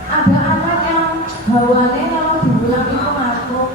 ada anak yang bawaannya kalau dibilang itu ngantuk,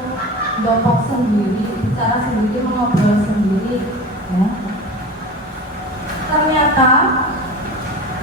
dopok sendiri, bicara sendiri, mengobrol sendiri. Ya. Ternyata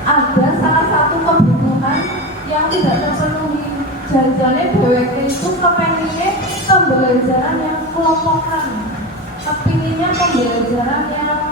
ada salah satu kebutuhan yang tidak terpenuhi. Jangan-jangan BWK itu kepengennya pembelajaran yang kelompokan, kepinginnya pembelajaran yang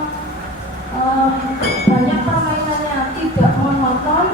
banyak permainannya, tidak monoton,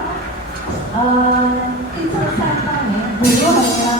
teacher center ya, guru hanya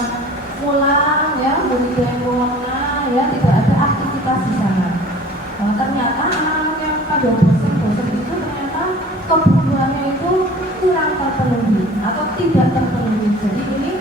pulang ya, beri uangnya ya, tidak ada aktivitas di sana. Ternyata anak-anak yang pada bosan itu ternyata kebutuhannya itu kurang terpenuhi atau tidak terpenuhi. Jadi ini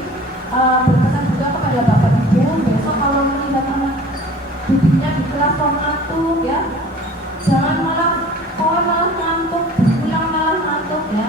berpesan juga kepada Bapak Ibu, besok kalau melihat anak duduknya di kelas ngantuk ya, jangan malah ngantuk, pulang malah ngantuk ya.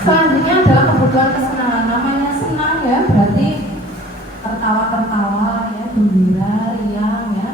Selanjutnya adalah kebutuhan kesenangan. Namanya senang ya, berarti tertawa-tertawa ya, gembira, riang ya.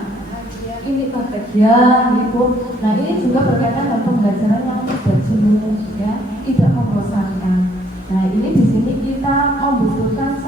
Ini bahagia gitu. Nah ini juga berkaitan dengan pembelajaran yang tidak jenuh ya, tidak membosankan. Nah ini di sini kita membutuhkan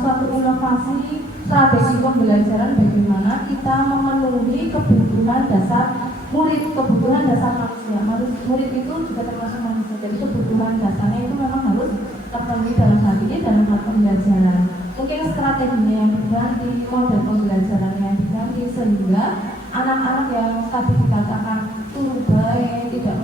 suatu inovasi strategi pembelajaran bagaimana kita memenuhi kebutuhan dasar murid, kebutuhan dasar manusia. Murid itu juga termasuk manusia. Jadi kebutuhan dasarnya itu memang harus terpenuhi dalam hal ini dalam hal pembelajaran. Mungkin strateginya yang diganti, model pembelajarannya yang diganti sehingga anak-anak yang tadi dikatakan turbai, tidak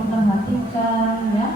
memperhatikan ya,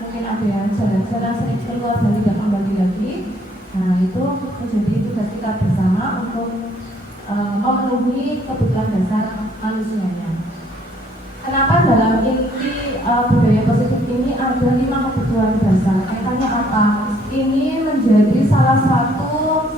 mungkin ada yang jalan-jalan sering keluar dan tidak kembali lagi. Nah itu menjadi tugas kita bersama untuk memenuhi kebutuhan dasar manusianya. Kenapa dalam inti budaya positif ini ada 5 kebutuhan dasar? Kaitannya apa? Ini menjadi salah satu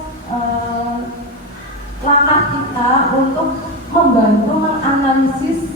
langkah kita untuk membantu menganalisis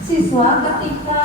siswa ketika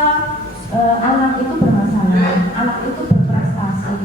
anak itu bermasalah, anak itu berprestasi,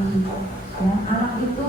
ya, anak itu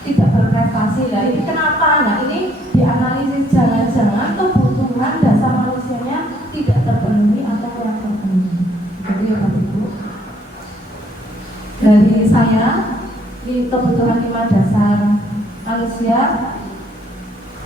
tidak berprestasi. Nah ini kenapa? Nah ini dianalisis, jangan-jangan kebutuhan dasar manusianya tidak terpenuhi atau kurang terpenuhi. Jadi ya Bapak Ibu, dari saya di kebutuhan 5 dasar manusia.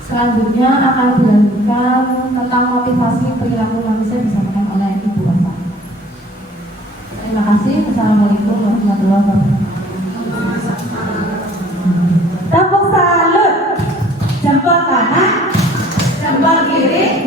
Selanjutnya akan dilanjutkan tentang motivasi perilaku manusia disampaikan oleh Ibu Asa. Terima kasih. Assalamualaikum warahmatullahi wabarakatuh. Tepuk salut. Jempol kanan, jempol kiri,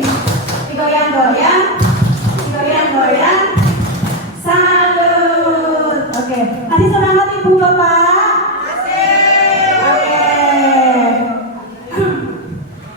digoyang-goyang, digoyang-goyang. Salut. Oke, kasih semangat Ibu Bapak. Oke.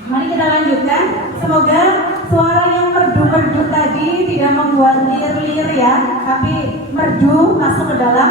Mari kita lanjutkan. Semoga suara yang merdu-merdu tadi tidak membuat lir-lir ya, tapi merdu masuk ke dalam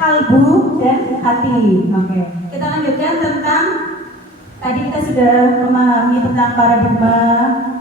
kalbu dan hati. Oke. Kita lanjutkan tentang tadi kita sudah memahami tentang paradigma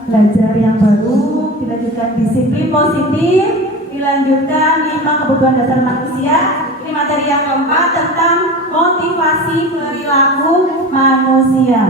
belajar yang baru, dilanjutkan disiplin positif, dilanjutkan 5 kebutuhan dasar manusia. Ini materi yang keempat tentang motivasi perilaku manusia.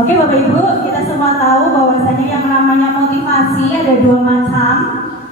Oke Bapak Ibu, kita semua tahu bahwasanya yang namanya motivasi ada 2 macam,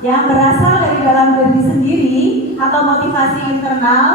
yang berasal dari dalam diri sendiri atau motivasi internal,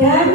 dan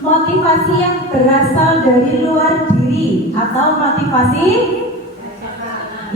motivasi yang berasal dari luar diri atau motivasi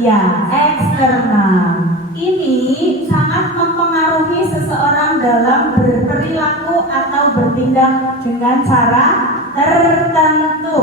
ya eksternal. Ini sangat mempengaruhi seseorang dalam berperilaku atau bertindak dengan cara tertentu.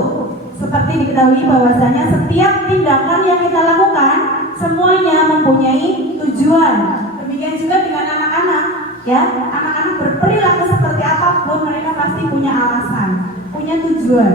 Seperti diketahui bahwasanya setiap tindakan yang kita lakukan semuanya mempunyai tujuan. Demikian juga dengan anak-anak, ya. Anak-anak berperilaku seperti apapun mereka pasti punya alasan, punya tujuan.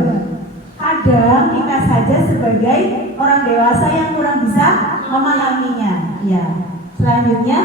Kadang kita saja sebagai orang dewasa yang kurang bisa memahaminya. Ya. Selanjutnya,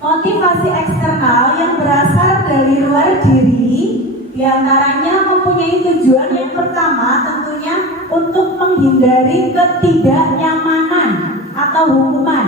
motivasi eksternal yang berasal dari luar diri Di antaranya mempunyai tujuan yang pertama tentunya untuk menghindari ketidaknyamanan atau hukuman.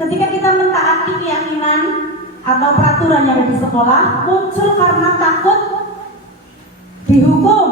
Ketika kita mentaati keyakinan atau peraturan yang ada di sekolah muncul karena takut dihukum,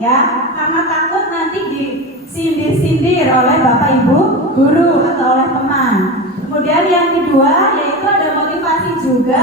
ya, karena takut nanti disindir-sindir oleh bapak ibu guru atau oleh teman. Kemudian yang kedua yaitu ada motivasi juga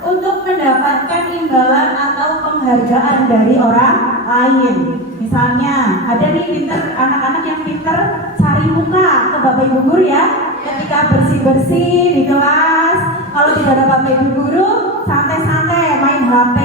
untuk mendapatkan imbalan atau penghargaan dari orang lain. Misalnya ada nih anak-anak yang pinter cari muka ke bapak ibu guru ya, ketika bersih-bersih di kelas, kalau tidak ada bapak ibu guru santai-santai main HP.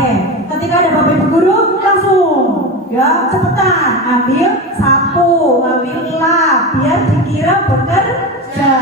Ketika ada bapak ibu guru langsung ya cepetan ambil sapu, ambil lap biar dikira bekerja.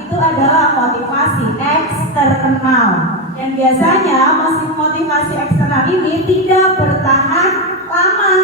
Itu adalah motivasi eksternal. Dan biasanya motivasi eksternal ini tidak bertahan lama.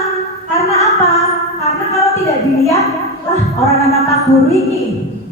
Karena apa? Karena kalau tidak dilihat, lah orang anak Pak Guru ini,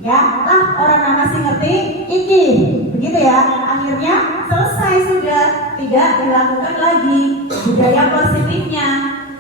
ya, lah orang anak si ngerti iki, begitu ya. Akhirnya selesai sudah, tidak dilakukan lagi budaya positifnya.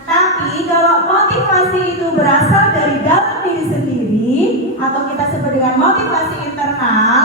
Tapi kalau motivasi itu berasal dari dalam diri sendiri atau kita sebut dengan motivasi internal,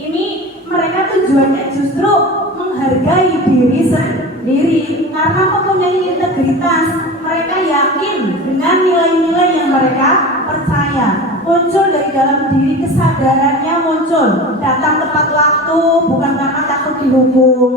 ini mereka tujuannya justru menghargai diri sendiri karena mempunyai integritas. Mereka yakin dengan nilai-nilai yang mereka percaya. Muncul dari dalam diri, kesadarannya muncul. Datang tepat waktu bukan karena takut dihukum,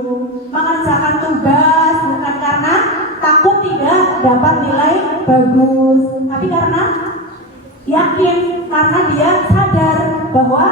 mengerjakan tugas bukan karena takut tidak dapat nilai bagus, tapi karena yakin, karena dia sadar bahwa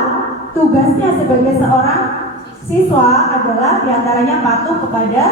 tugasnya sebagai seorang siswa adalah diantaranya patuh kepada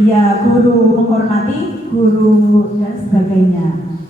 ya guru, menghormati guru dan sebagainya.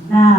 Nah,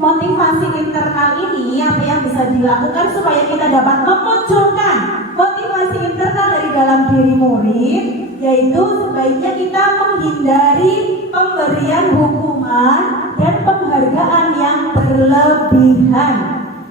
motivasi internal ini apa yang bisa dilakukan supaya kita dapat memunculkan motivasi internal dari dalam diri murid, yaitu sebaiknya kita menghindari pemberian hukuman dan penghargaan yang berlebihan.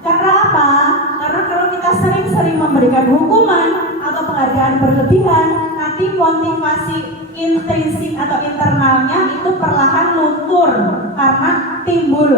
Karena apa? Karena kalau kita sering-sering memberikan hukuman atau penghargaan berlebihan, nanti motivasi intrinsik atau internalnya itu perlahan luntur karena timbul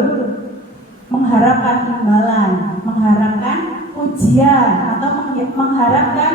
mengharapkan imbalan, mengharapkan ujian atau mengharapkan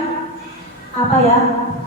apa ya,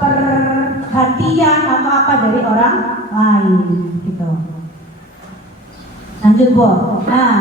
perhatian atau apa dari orang lain gitu. Lanjut Bu. Nah,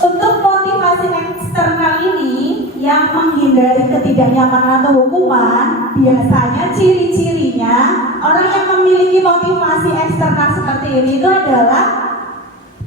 untuk motivasi eksternal ini yang menghindari ketidaknyamanan atau hukuman, biasanya ciri-cirinya orang yang memiliki motivasi eksternal seperti ini itu adalah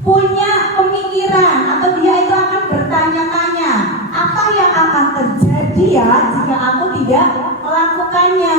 punya pemikiran atau dia itu akan bertanya-tanya apa yang akan terjadi ya jika aku tidak melakukannya.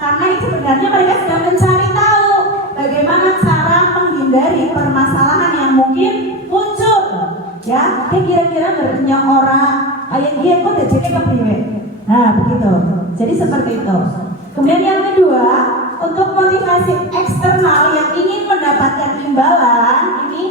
Karena itu sebenarnya mereka sedang mencari tahu bagaimana cara menghindari permasalahan yang mungkin muncul. Ya, dia kira-kira bertanya orang, ayat dia kok jadi kepriwe. Nah, begitu. Jadi seperti itu. Kemudian yang kedua, untuk motivasi eksternal yang ingin mendapatkan imbalan, ini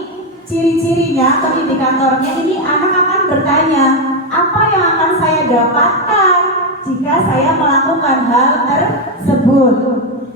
ciri-cirinya atau indikatornya, ini anak akan bertanya, apa yang akan saya dapatkan jika saya melakukan hal tersebut?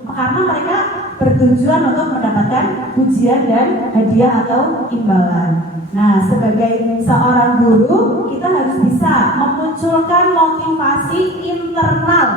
Karena mereka bertujuan untuk mendapatkan pujian dan hadiah atau imbalan. Nah, sebagai seorang guru, kita harus bisa memunculkan motivasi internal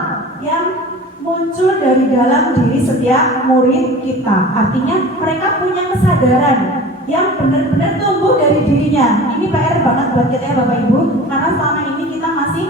yang muncul dari dalam diri setiap murid kita. Artinya mereka punya kesadaran yang benar-benar tumbuh dari dirinya. Ini PR banget buat kita ya Bapak Ibu, karena selama ini kita masih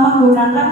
menggunakan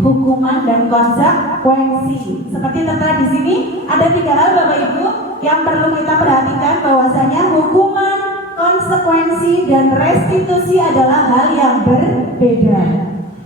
hukuman dan konsekuensi. Seperti tertera di sini ada 3 hal Bapak Ibu yang perlu kita perhatikan, bahwasanya hukuman, konsekuensi dan restitusi adalah hal yang berbeda.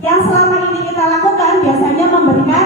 Yang selama ini kita lakukan biasanya memberikan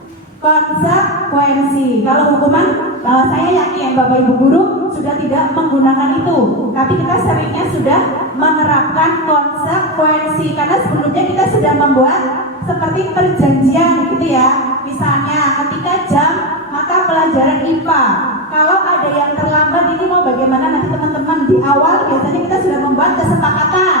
konsekuensi. Kalau hukuman, saya yakin Bapak Ibu guru sudah tidak menggunakan itu, tapi kita seringnya sudah menerapkan konsekuensi karena sebelumnya kita sudah membuat seperti perjanjian gitu ya. Misalnya ketika jam mata pelajaran IPA, kalau ada yang terlambat ini mau bagaimana nanti teman-teman, di awal biasanya kita sudah membuat kesepakatan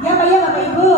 ya Pak ya Bapak Ibu.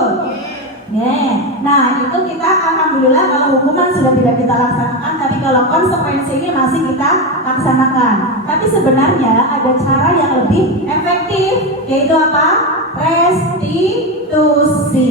Nah itu kita alhamdulillah kalau hukuman sudah tidak kita laksanakan, tapi kalau konsekuensi ini masih kita laksanakan. Tapi sebenarnya ada cara yang lebih efektif, yaitu apa? Restitusi.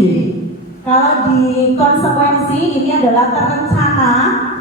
Kalau di konsekuensi ini adalah terencana,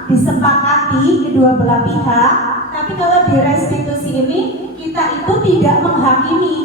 disepakati kedua belah pihak. Tapi kalau di restitusi ini kita itu tidak menghakimi,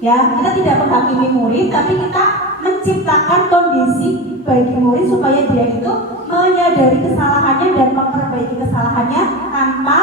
ya, kita tidak menghakimi murid, tapi kita menciptakan kondisi bagi murid supaya dia itu menyadari kesalahannya dan memperbaiki kesalahannya tanpa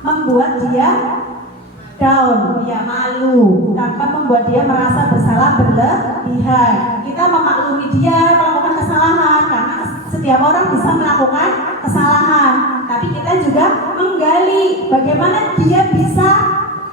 membuat dia down, ya, malu, tanpa membuat dia merasa bersalah berlebihan. Kita memaklumi dia melakukan kesalahan karena setiap orang bisa melakukan kesalahan, tapi kita juga menggali bagaimana dia bisa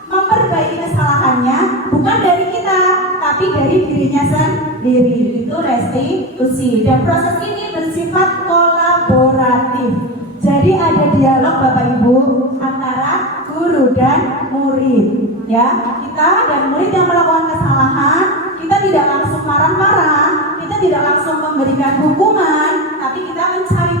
memperbaiki kesalahannya, bukan dari kita tapi dari dirinya sendiri. Itu restitusi, dan proses ini bersifat kolaboratif. Jadi ada dialog Bapak Ibu antara guru dan murid, ya. Kita dan murid yang melakukan kesalahan, kita tidak langsung marah-marah, kita tidak langsung memberikan hukuman, tapi kita mencari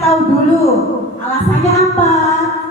tahu dulu alasannya apa,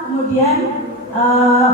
kemudian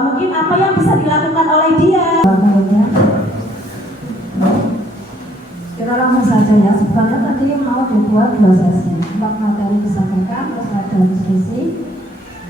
mungkin apa yang bisa dilakukan oleh dia. Kita langsung saja ya. Sebenarnya tadi mau dibuat 2 sesi, 4 materi disampaikan, terus ada diskusi,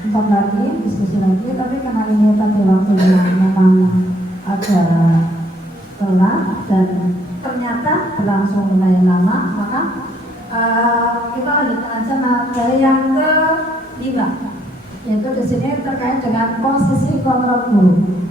4 lagi diskusi lagi. Tapi karena ini tadi waktunya memang ada telat dan ternyata berlangsung lumayan lama, maka kita lanjutkan aja materi yang ke-5, yaitu di sini terkait dengan posisi kontrol guru.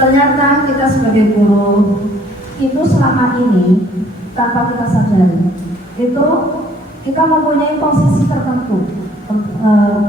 Ternyata kita sebagai guru itu selama ini tanpa kita sadari itu kita mempunyai posisi tertentu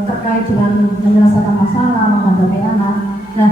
terkait dengan menyelesaikan masalah, menghadapi anak. Nah,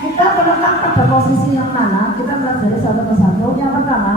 kita terletak pada posisi yang mana? Kita pelajari satu persatu. Yang pertama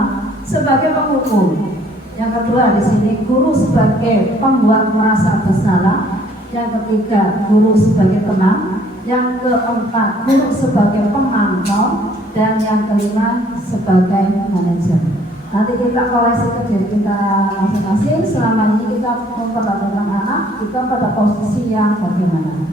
sebagai penghukum, yang kedua di sini guru sebagai pembuat merasa bersalah, yang ketiga guru sebagai tenang, yang keempat guru sebagai pemantau, dan yang kelima sebagai manajer. Nanti kita koreksi ke diri kita masing-masing. Selama ini kita memperhatikan anak, kita pada posisi yang bagaimana?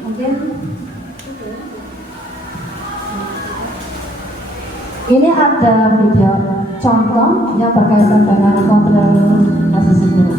Mungkin ini ada video contoh yang berkaitan dengan kontrol posisi guru.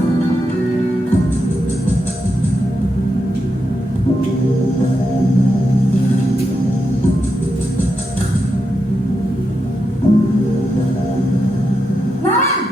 Naren,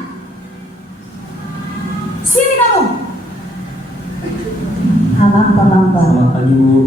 sini kamu. Anak terlambat. Selamat pagi Bu.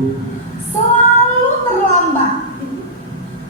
Selalu terlambat.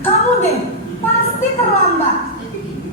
Kamu deh, pasti terlambat.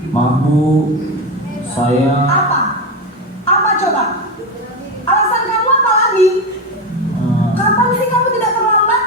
Maaf Bu, saya Apa? Apa coba? Alasan kamu apa lagi? Kapan sih kamu tidak terlambat?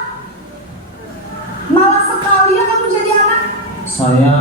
Malas sekali ya kamu jadi anak. saya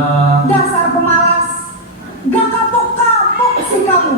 Dasar pemalas. Gak kapok-kapok sih kamu.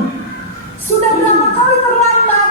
Sudah berapa kali terlambat?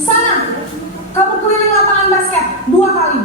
Sana, kamu keliling lapangan basket 2 kali.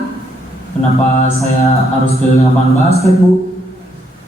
kenapa saya harus keliling lapangan basket Bu?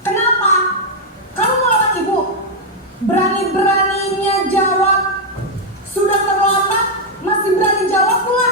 Kenapa? Kamu melawan ibu. Berani-beraninya jawab. Sudah terlambat, masih berani jawab pula.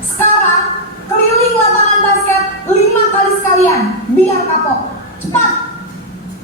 Sekarang, keliling lapangan basket 5 kali sekalian. Biar kapok. Cepat.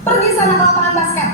Pergi sana ke lapangan basket.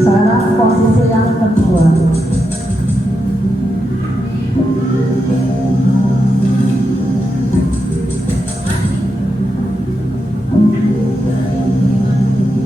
Sekarang posisi yang kedua.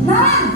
Naren,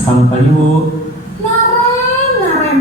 Selamat pagi Bu. Naren,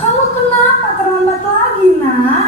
kamu kenapa terlambat lagi, nak?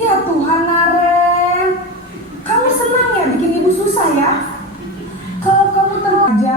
Ya Tuhan, Naren, kamu senang ya bikin ibu susah ya? Kalau kamu terlambat aja.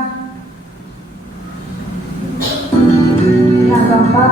Yang keempat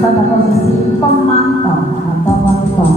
pada posisi pemantau atau monitor.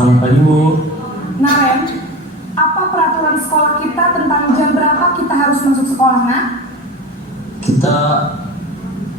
Selamat pagi Bu. Nah Ren, apa peraturan sekolah kita tentang jam berapa kita harus masuk sekolah, nak? Kita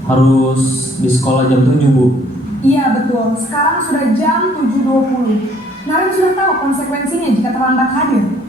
harus di sekolah jam 7 Bu. Iya betul, sekarang sudah jam 7.20. Naren sudah tahu konsekuensinya jika terlambat hadir.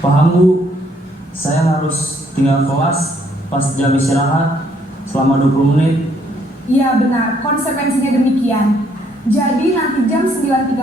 Paham Bu, saya harus tinggal kelas pas jam istirahat selama 20 menit. Iya benar, konsekuensinya demikian. Jadi nanti jam 9.30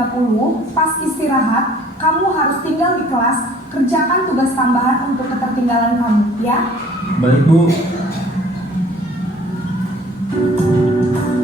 pas istirahat, kamu harus tinggal di kelas, kerjakan tugas tambahan untuk ketertinggalan kamu, ya? Baik Bu.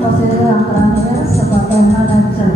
Posisi yang terakhir sebagai manajer.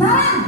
Naren!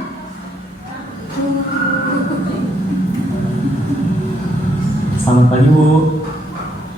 Selamat pagi Bu.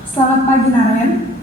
Selamat pagi Naren.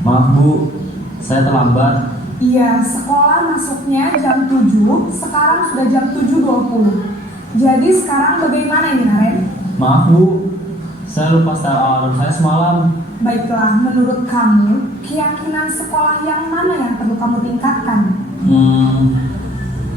Maaf Bu, saya terlambat. Iya, sekolah masuknya jam 7, sekarang sudah jam 7.20. Jadi sekarang bagaimana ini Naren? Maaf Bu, saya lupa setel alarm saya semalam. Baiklah, menurut kamu, keyakinan sekolah yang mana yang perlu kamu tingkatkan?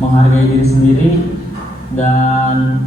Menghargai diri sendiri dan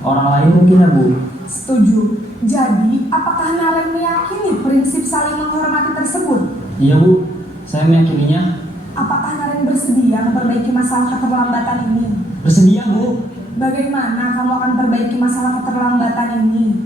orang lain mungkin ya Bu. Setuju. Jadi, apakah Naren meyakini prinsip saling menghormati tersebut? Iya Bu, saya meyakininya. Apakah Naren bersedia memperbaiki masalah keterlambatan ini? Bersedia Bu. Bagaimana kamu akan perbaiki masalah keterlambatan ini?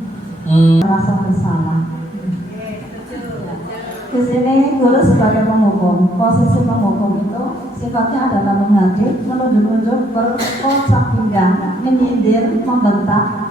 Merasa bersalah. Di sini guru sebagai penghukum. Posisi penghukum itu sifatnya adalah menghadir, menunjuk-nunjuk, berkocak pinggang, menyindir, membentak,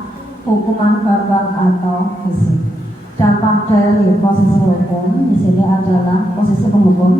hukuman verbal atau fisik. Dampak dari posisi hukum di sini adalah posisi penghukum.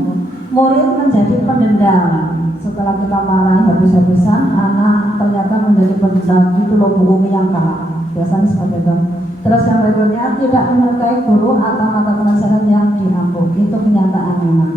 Murid menjadi pendendam. Setelah kita marah habis-habisan, anak ternyata menjadi pendendam. Itu loh buku yang kalah. Biasanya seperti itu. Terus yang berikutnya, tidak menyukai guru atau mata pelajaran yang diampu. Itu kenyataan memang.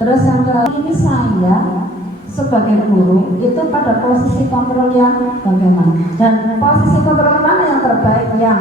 Terus yang kedua, ini saya sebagai guru itu pada posisi kontrol yang bagaimana, dan posisi kontrol mana yang terbaik yang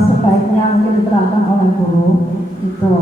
sebaiknya mungkin diterapkan oleh guru itu.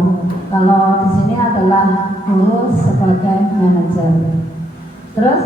Kalau di sini adalah guru sebagai manajer. Terus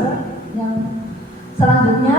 yang selanjutnya,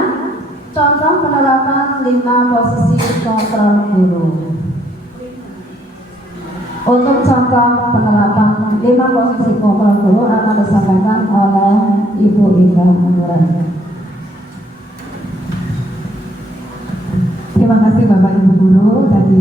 contoh penerapan 5 posisi kontrol guru. Untuk contoh penerapan 5 posisi kontrol guru akan disampaikan oleh Ibu Ida Nurani. Terima kasih Bapak Ibu Guru, tadi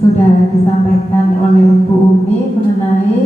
sudah disampaikan oleh Bu Umi mengenai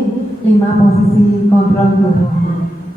5 posisi kontrol guru.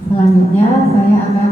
Selanjutnya saya akan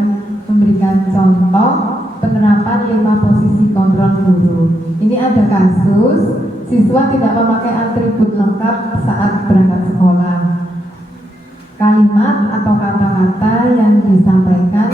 memberikan contoh penerapan 5 posisi kontrol guru. Ini ada kasus siswa tidak memakai atribut lengkap saat berangkat sekolah. Kalimat atau kata-kata yang disampaikan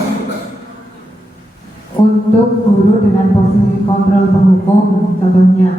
untuk guru dengan posisi kontrol penghukum, contohnya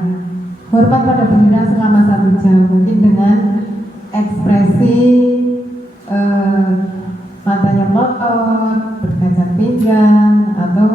hormat pada bendera selama 1 jam, mungkin dengan ekspresi matanya melotot, berkaca pinggang, atau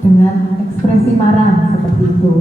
dengan ekspresi marah seperti itu.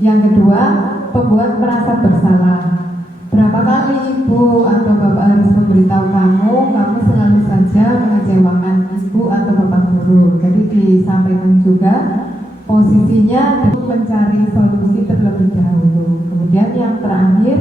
Yang kedua, pembuat merasa bersalah. Berapa kali ibu atau bapak harus memberitahu kamu selalu saja mengecewakan ibu atau bapak guru. Jadi disampaikan juga posisinya untuk mencari solusi terlebih dahulu. Kemudian yang terakhir,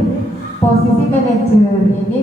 posisi manajer. Ini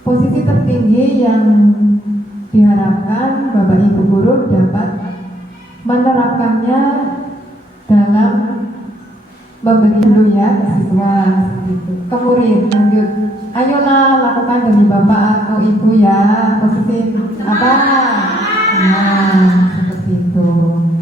posisi tertinggi yang diharapkan bapak ibu guru dapat menerapkannya dalam memberi dulu ya ke siswa gitu. Ke murid, lanjut, ayolah lakukan demi bapak atau ibu ya, posisi apa? Nah, seperti itu.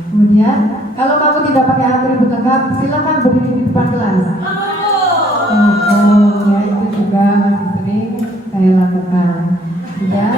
Kemudian kalau kamu tidak pakai atribut lengkap, silakan berdiri di depan kelas. Ya itu juga masih sering saya lakukan. Sudah.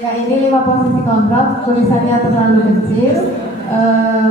Ya ini 5 posisi kontrol, tulisannya terlalu kecil.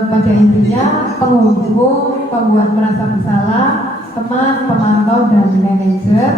Pada intinya penghukum, pembuat merasa bersalah, teman, pemantau, dan manajer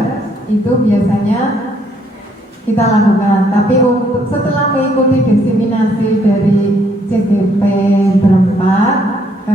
itu biasanya kita lakukan. Tapi untuk setelah mengikuti diseminasi dari CGP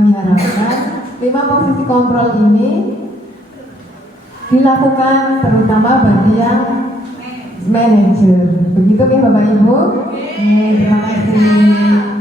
kami harapkan 5 posisi kontrol ini dilakukan terutama bagi yang manajer. Begitu ya Bapak Ibu? Terima kasih.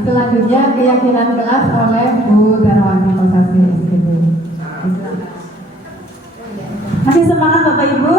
Selanjutnya keyakinan kelas oleh Bu Darawati Kosasih SPD. Masih semangat Bapak Ibu?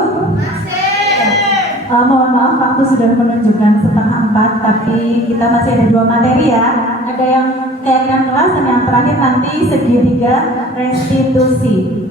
Mohon maaf waktu sudah menunjukkan 3:30, tapi kita masih ada 2 materi ya. Ada yang keyakinan kelas dan yang terakhir nanti segitiga restitusi.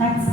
Next.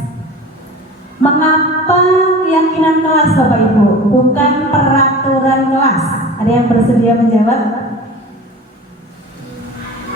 Mengapa keyakinan kelas Bapak Ibu, bukan peraturan kelas? Ada yang bersedia menjawab?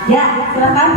Ya, silakan.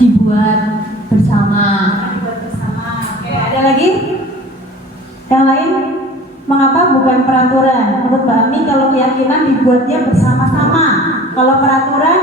Dibuat bersama. Oke, ada lagi? Yang lain? Mengapa bukan peraturan? Menurut Mbak Ami, kalau keyakinan dibuatnya bersama-sama. Kalau peraturan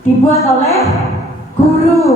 dibuat oleh guru,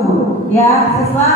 ya siswa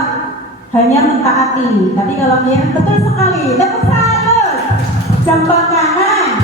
hanya mentaati. Tapi kalau keyakinan betul sekali. Tepuk tangan. Jempol kanan,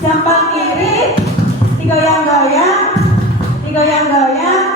jempol kiri, digoyang-goyang, digoyang-goyang.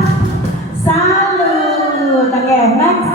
Salut. Oke, next.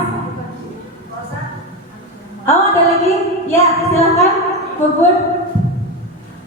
Oh, ada lagi? Ya, silakan, Bubur.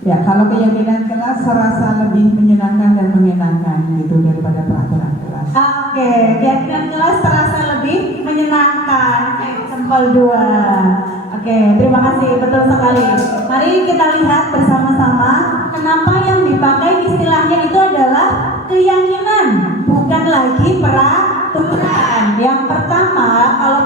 Ya, kalau keyakinan kelas serasa lebih menyenangkan dan menyenangkan gitu daripada peraturan kelas. Oke, keyakinan kelas terasa lebih menyenangkan. Jempol 2. Oke, terima kasih, betul sekali. Mari kita lihat bersama-sama kenapa yang dipakai istilahnya itu adalah keyakinan, bukan lagi peraturan. Yang pertama, kalau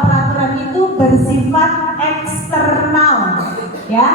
peraturan itu bersifat eksternal, ya,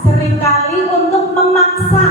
seringkali untuk memaksa,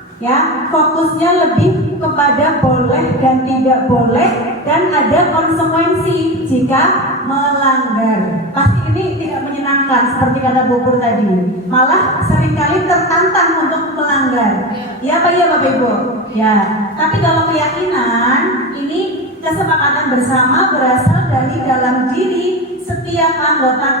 ya, fokusnya lebih kepada boleh dan tidak boleh, dan ada konsekuensi jika melanggar. Pasti ini tidak menyenangkan seperti kata Bu Pur tadi, malah seringkali tertantang untuk melanggar. Ya Pak, ya Bapak Ibu. Ya, tapi kalau keyakinan ini kesepakatan bersama berasal dari dalam diri setiap anggota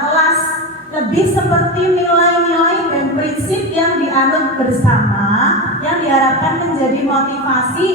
kelas, lebih seperti nilai-nilai dan prinsip yang dianut bersama, yang diharapkan menjadi motivasi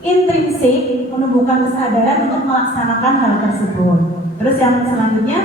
intrinsik menumbuhkan kesadaran untuk melaksanakan hal tersebut. Terus yang selanjutnya,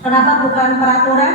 kenapa bukan peraturan?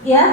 Ya.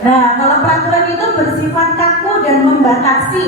Nah, kalau peraturan itu bersifat kaku dan membatasi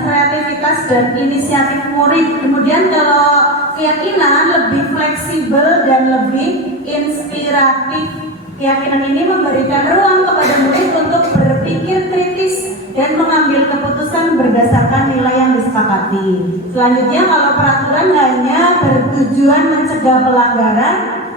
kreativitas dan inisiatif murid. Kemudian kalau keyakinan lebih fleksibel dan lebih inspiratif. Keyakinan ini memberikan ruang kepada murid untuk berpikir kritis dan mengambil keputusan berdasarkan nilai yang disepakati. Selanjutnya, kalau peraturan hanya bertujuan mencegah pelanggaran,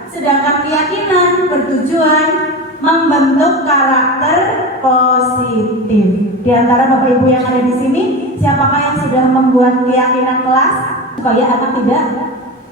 sedangkan keyakinan bertujuan membentuk karakter positif. Di antara Bapak Ibu yang ada di sini, siapakah yang sudah membuat keyakinan kelas supaya anak tidak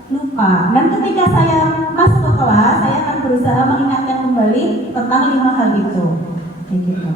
lupa? Dan ketika saya masuk ke kelas, saya akan berusaha mengingatkan kembali tentang 5 hal itu. Kayak gitu.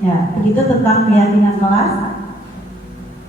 Ya, begitu tentang keyakinan kelas.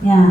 Ya,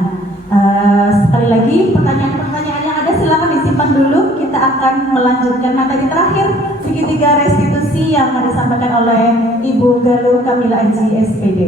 sekali lagi pertanyaan-pertanyaan yang ada silakan disimpan dulu. Kita akan melanjutkan materi terakhir, segitiga restitusi yang disampaikan oleh Ibu Galuh Kamila Aji SPD.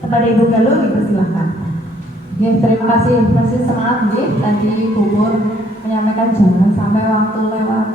Kepada Ibu Galuh dipersilahkan. Ya, terima kasih. Masih semangat nih. Tadi Bubur menyampaikan jangan sampai waktu lewat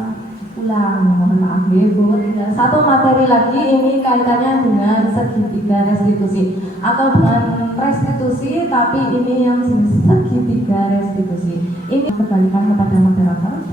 pulang. Mohon maaf Bu. Tinggal 1 materi lagi, ini kaitannya dengan segitiga restitusi atau dengan restitusi, tapi ini yang segitiga restitusi. Ini kembalikan kepada moderator.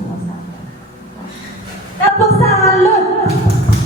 Tepuk salut.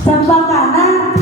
Jempol kanan,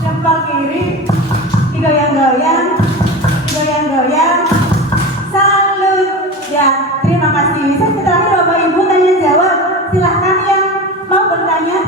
jempol kiri, digoyang-goyang, digoyang-goyang. Salut. Ya, terima kasih. Saya terakhir Bapak Ibu tanya jawab. Silahkan yang mau bertanya.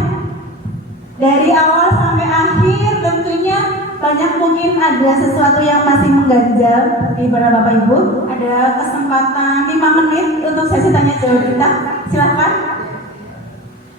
Dari awal sampai akhir tentunya banyak, mungkin ada sesuatu yang masih mengganjal di benak Bapak Ibu. Ada kesempatan 5 menit untuk sesi tanya jawab kita. Silahkan.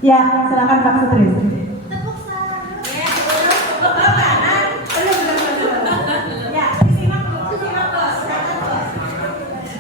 Ya, silakan Pak Sutris. Tepuk tangan. Ya, disimak bos.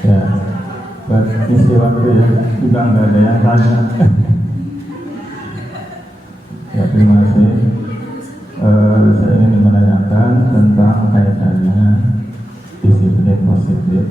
Ya, isi waktu ya, juga nggak ada yang tanya. Ya, terima kasih. Saya ingin menanyakan tentang kaitannya misalnya disiplin positif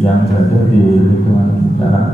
yang berada di lingkungan sekitar.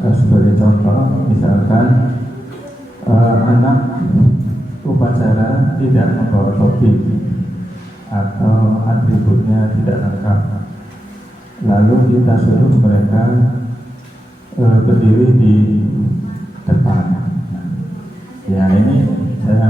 Sebagai contoh, misalkan anak upacara tidak membawa topi atau atributnya tidak lengkap, lalu kita suruh mereka berdiri di depan. Ya, ini saya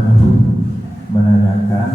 menanyakan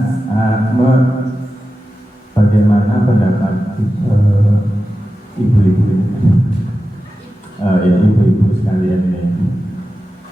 bagaimana pendapat ibu-ibu ibu-ibu sekalian ini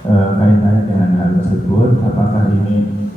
kaitannya dengan hal tersebut. Apakah ini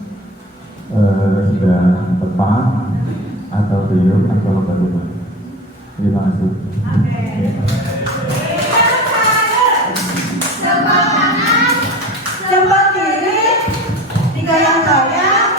sudah tepat atau belum atau bagaimana? Terima kasih. Sebelah kiri, digoyang-goyang,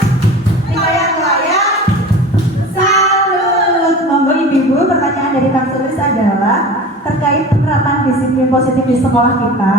salut. Monggo ibu-ibu, pertanyaan dari Kang Sulis adalah terkait penerapan disiplin positif di sekolah kita.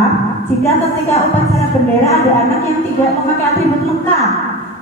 Jika ketika upacara bendera ada anak yang tidak memakai atribut lengkap,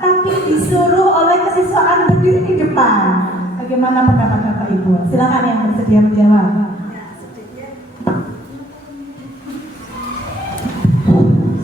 tapi disuruh oleh kesiswaan berdiri di depan, bagaimana pendapat Bapak Ibu? Silakan yang bersedia menjawab.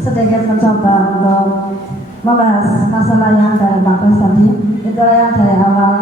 Sedikit mencoba untuk membahas masalah yang dari Pak Pres tadi. Itulah yang dari awal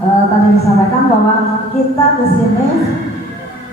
tadi disampaikan bahwa kita di sini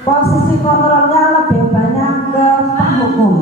posisi kontrolnya lebih banyak ke hukum.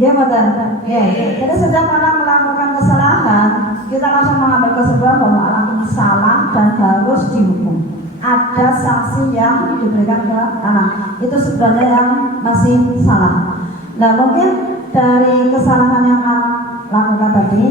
Ya betul. Ya. Jadi setiap anak melakukan kesalahan, kita langsung mengambil kesimpulan bahwa anak ini salah dan harus dihukum. Ada sanksi yang diberikan ke anak. Itu sebenarnya yang masih salah. Nah, mungkin dari kesalahan yang anak lakukan tadi,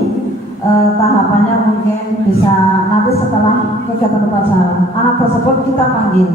tahapannya mungkin bisa nanti setelah kegiatan upacara, anak tersebut kita panggil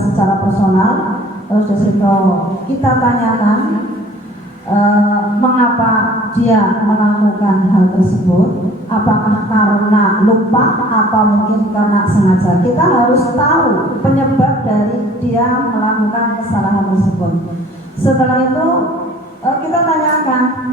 secara personal, terus disitu kita tanyakan mengapa dia melakukan hal tersebut, apakah karena lupa atau mungkin karena sengaja. Kita harus tahu penyebab dari dia melakukan kesalahan tersebut. Setelah itu kita tanyakan,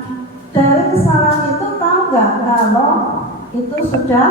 dari kesalahan itu tahu nggak kalau itu sudah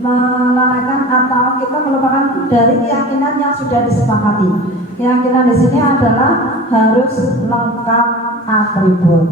melalaikan atau kita melupakan dari keyakinan yang sudah disepakati. Keyakinan di sini adalah harus lengkap atribut.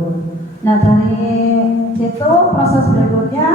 Nah, dari situ proses berikutnya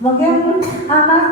mungkin anak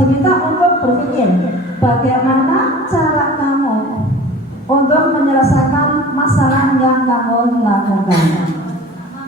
diminta untuk berpikir bagaimana cara kamu untuk menyelesaikan masalah yang kamu lakukan.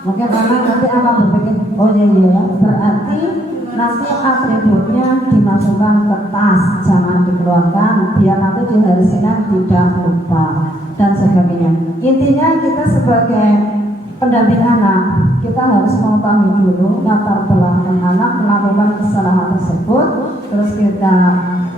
Mungkin anak nanti akan berpikir, oh iya, berarti nanti atributnya dimasukkan ke tas, jangan dikeluarkan biar nanti di hari Senin tidak lupa dan sebagainya. Intinya kita sebagai pendamping anak, kita harus mengetahui dulu latar belakang anak melakukan kesalahan tersebut, terus kita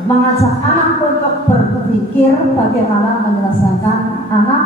mengajak anak untuk berpikir bagaimana menyelesaikan anak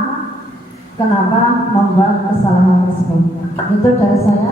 kenapa membuat kesalahan tersebut. Itu dari saya.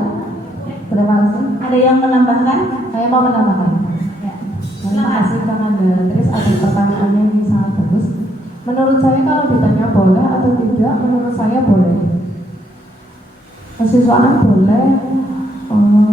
Terima kasih. Ada yang menambahkan? Saya mau menambahkan. Ya. Terima kasih Kang Anda. Terus ada pertanyaannya ini sangat bagus. Menurut saya kalau ditanya boleh atau tidak, menurut saya boleh. Kesiswaan boleh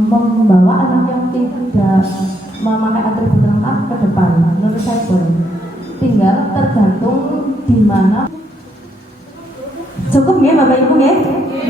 membawa anak yang tidak memakai atribut lengkap ke depan. Menurut saya boleh. Tinggal tergantung di mana. Cukup ya Bapak Ibu ya?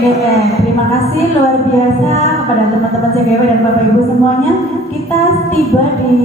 Ya, terima kasih luar biasa kepada teman-teman CGW dan Bapak Ibu semuanya. Kita tiba di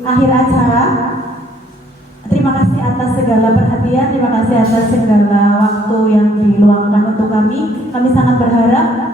akhir acara. Terima kasih atas segala perhatian, terima kasih atas segala waktu yang diluangkan untuk kami. Kami sangat berharap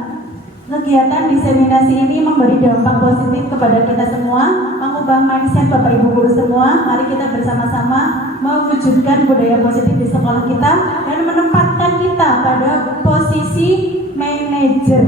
kegiatan diseminasi ini memberi dampak positif kepada kita semua, mengubah mindset Bapak Ibu guru semua. Mari kita bersama-sama mewujudkan budaya positif di sekolah kita dan menempatkan kita pada posisi manajer.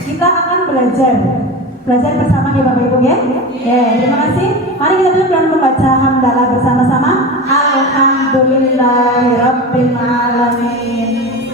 Kita akan belajar bersama ya Bapak Ibu ya. Terima kasih. Mari kita tutup dengan membaca hamdalah bersama-sama. Alhamdulillahirabbil alamin.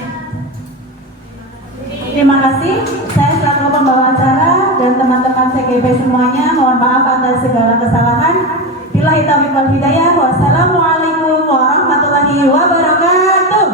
Terima kasih. Saya selaku pembawa acara dan teman-teman CGP semuanya mohon maaf atas segala kesalahan. Billahi taufiq wal hidayah. Wassalamualaikum warahmatullahi wabarakatuh.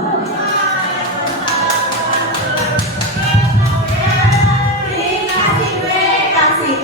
Kasih.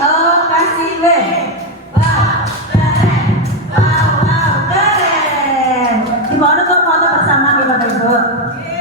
Bapak Ibu.